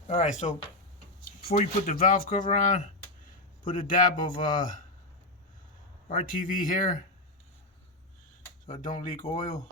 Alright, so before you put the valve cover on, put a dab of RTV here so it don't leak oil.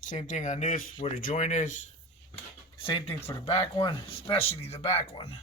Same thing on this where the joint is. Same thing for the back one, especially the back one.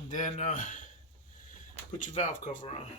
And then put your valve cover on.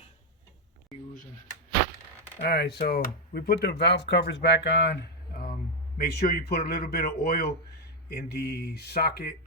Alright, so we put the valve covers back on. Make sure you put a little bit of oil in the socket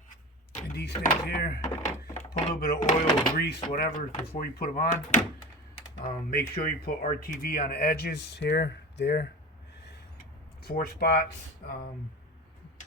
and these things here. Put a little bit of oil, grease, whatever, before you put them on. Make sure you put RTV on the edges here, there. 4 spots.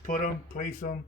Put them, place them,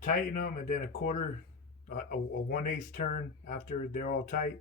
tighten them, and then a 1/8 turn after they're all tight.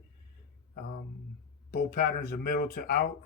Bolt patterns the middle to out.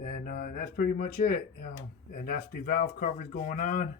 And that's pretty much it, you know, and that's the valve covers going on.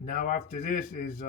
Now after this is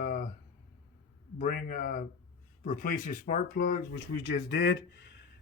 replace your spark plugs, which we just did.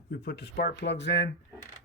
We put the spark plugs in,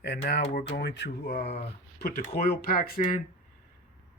and now we're going to put the coil packs in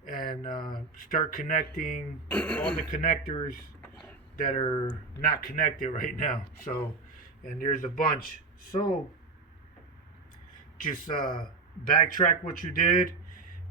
and start connecting all the connectors that are not connected right now. So, and there's a bunch. So just backtrack what you did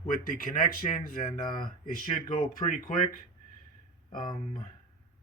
with the connections, and it should go pretty quick.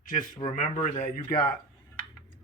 Just remember that you got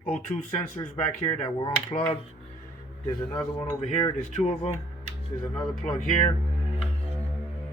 O2 sensors back here that were unplugged. There's another one over here. There's 2 of them. There's another plug here,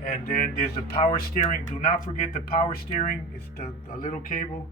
and then there's the power steering. Do not forget the power steering. It's a little cable.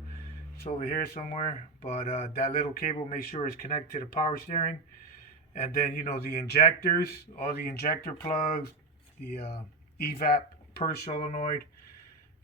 It's over here somewhere, but that little cable, make sure it's connected to the power steering. And then, you know, the injectors, all the injector plugs, the evap per solenoid,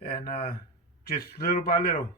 and just little by little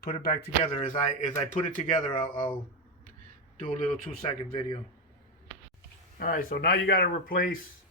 put it back together. As I put it together, I'll do a little 2-second video. Alright, so now you got to replace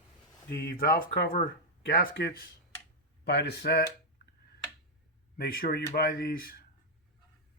the valve cover gaskets by the set. Make sure you buy these,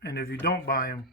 and if you don't buy them,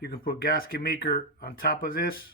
you can put gasket maker on top of this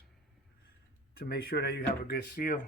to make sure that you have a good seal.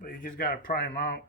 But you just got to pry them out.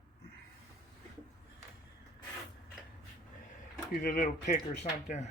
Use a little pick or something.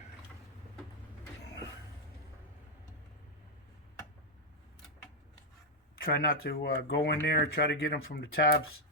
Try not to go in there. Try to get them from the tabs.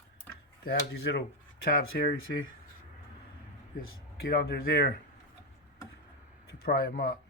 They have these little tabs here, you see? Just get under there to pry them up.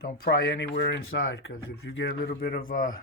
Don't pry anywhere inside, because if you get a little bit of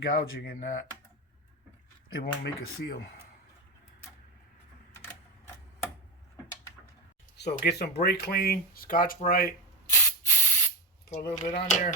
gouging in that, it won't make a seal. So get some brake clean, Scotch-Brite, put a little bit on there,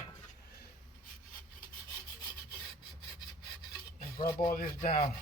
and rub all this down.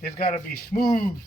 It's got to be smooth,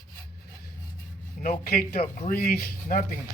no caked up grease, nothing.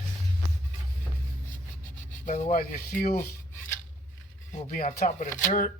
Otherwise your seals will be on top of the dirt,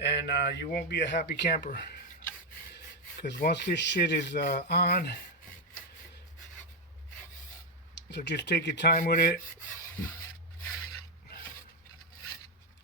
and you won't be a happy camper. Because once this shit is on, so just take your time with it.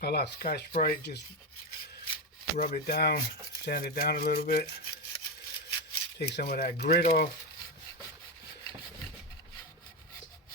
I like Scotch-Brite, just rub it down, sand it down a little bit, take some of that grit off,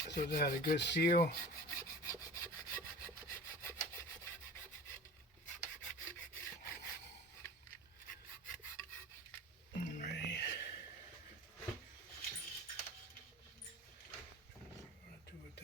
so it has a good seal. Alright. Do it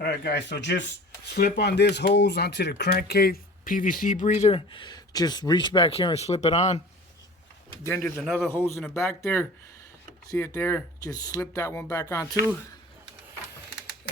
Alright guys, so just slip on this hose onto the crankcase PVC breather. Just reach back here and slip it on. Then there's another hose in the back there. See it there? Just slip that one back on too.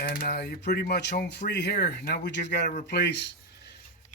And you're pretty much home free here. Now we just got to replace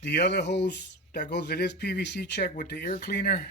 the other hose that goes to this PVC check with the air cleaner.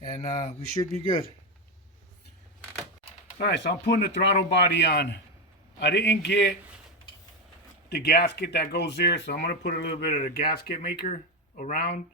And we should be good. Alright, so I'm putting the throttle body on. I didn't get the gasket that goes there, so I'm going to put a little bit of the gasket maker around,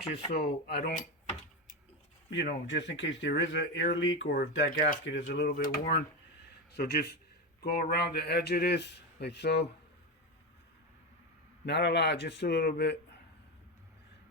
just so I don't, you know, just in case there is an air leak or if that gasket is a little bit worn. So just go around the edge of this like so. Not a lot, just a little bit,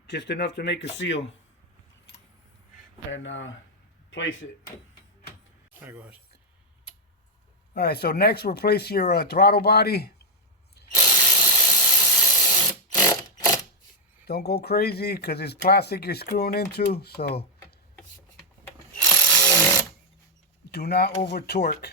just enough to make a seal, and place it. Alright, go ahead. Alright, so next replace your throttle body. Don't go crazy because it's plastic you're screwing into, so do not over torque,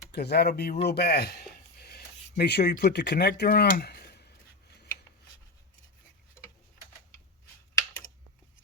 because that'll be real bad. Make sure you put the connector on.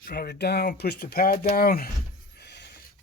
Drive it down, push the pad down.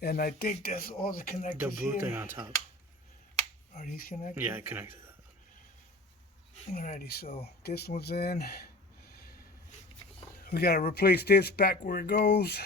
And I think that's all the connectors. The blue here. thing on top. Are these connected? Yeah, I connected that. Alrighty, so this one's in. We gotta replace this back where it goes.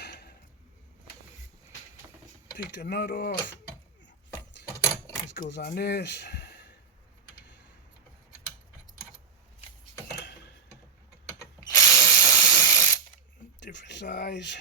Take the nut off. This goes on this. Different size.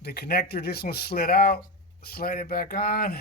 The connector, this one slid out. Slide it back on.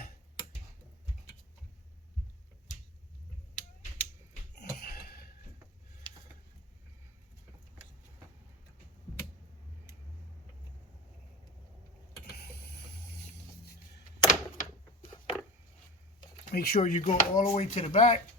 Make sure you go all the way to the back.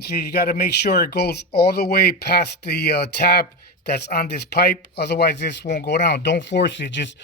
See, you got to make sure it goes all the way past the tab that's on this pipe. Otherwise, this won't go down. Don't force it. Just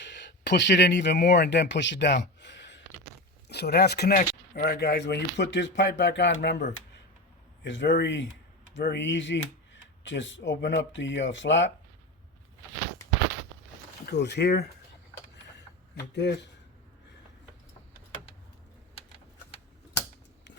push it in even more and then push it down. So that's connected. All right, guys, when you put this pipe back on, remember, it's very, very easy. Just open up the flap. It goes here, like this.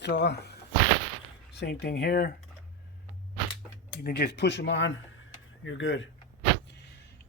So, same thing here. You can just push them on. You're good.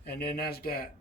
And then that's that.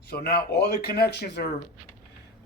So now all the connections are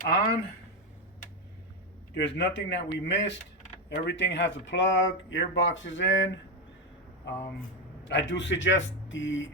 on. There's nothing that we missed. Everything has a plug. Airbox is in. I do suggest the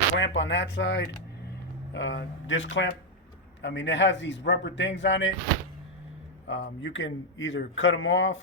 clamp on that side. This clamp, I mean, it has these rubber things on it. You can either cut them off,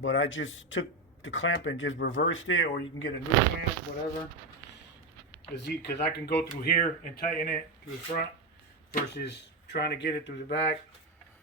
but I just took the clamp and just reversed it, or you can get a new clamp, whatever. Because I can go through here and tighten it to the front versus trying to get it through the back.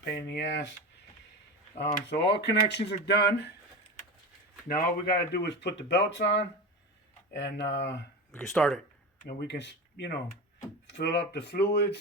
Pain in the ass. So all connections are done. Now all we got to do is put the belts on, and We can start it. and we can, you know, fill up the fluids.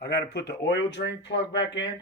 I got to put the oil drain plug back in,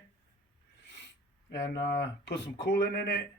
and put some coolant in it.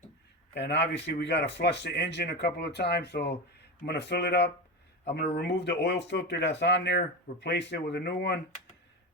And obviously we got to flush the engine a couple of times, so I'm going to fill it up. I'm going to remove the oil filter that's on there, replace it with a new one,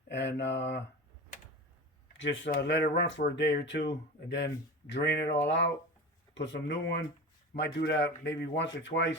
and just let it run for a day or two, and then drain it all out, put some new one. Might do that maybe once or twice,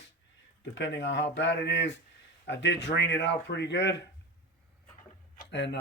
depending on how bad it is. I did drain it out pretty good. And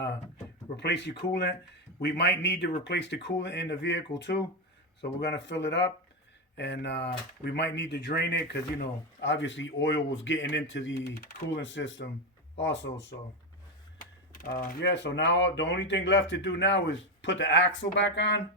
replace your coolant. We might need to replace the coolant in the vehicle too, so we're going to fill it up. And we might need to drain it because, you know, obviously oil was getting into the coolant system also. So yeah, so now the only thing left to do now is put the axle back on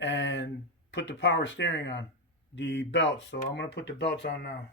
and put the power steering on, the belts. So I'm going to put the belts on now.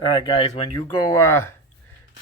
All right, guys, when you go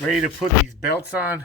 ready to put these belts on,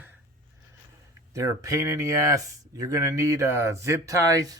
they're a pain in the ass. You're going to need zip ties.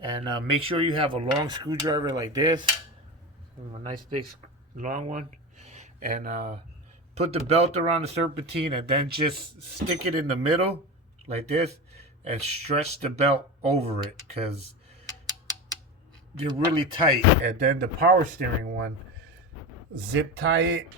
And make sure you have a long screwdriver like this, a nice thick long one, and put the belt around the serpentine, and then just stick it in the middle like this and stretch the belt over it because they're really tight. And then the power steering one, zip tie it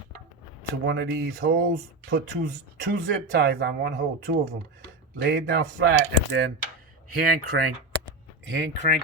to one of these holes, put two zip ties on one hole, two of them, lay it down flat, and then hand crank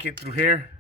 it through here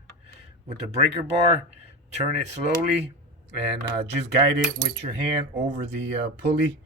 with the breaker bar. Turn it slowly and just guide it with your hand over the pulley,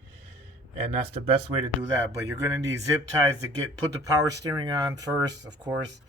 and that's the best way to do that. But you're gonna need zip ties to put the power steering on first, of course.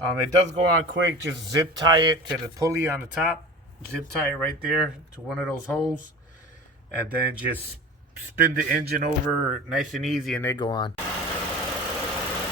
It does go on quick. Just zip tie it to the pulley on the top, zip tie it right there to one of those holes, and then just spin the engine over nice and easy, and they go on.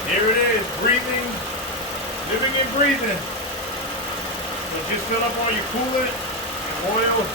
Here it is, breathing. Living and breathing. So just fill up all your coolant and oil.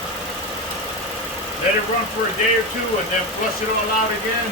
Let it run for a day or two, and then flush it all out again.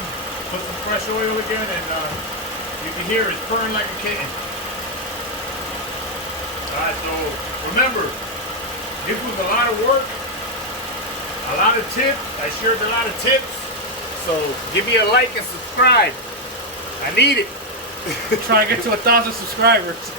Put some fresh oil again, and you can hear it's purring like a kitten. Alright, so remember, this was a lot of work, a lot of tips. I shared a lot of tips. So give me a like and subscribe. I need it. Try and get to 1,000 subscribers.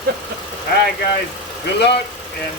Alright guys, good luck, and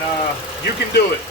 you can do it.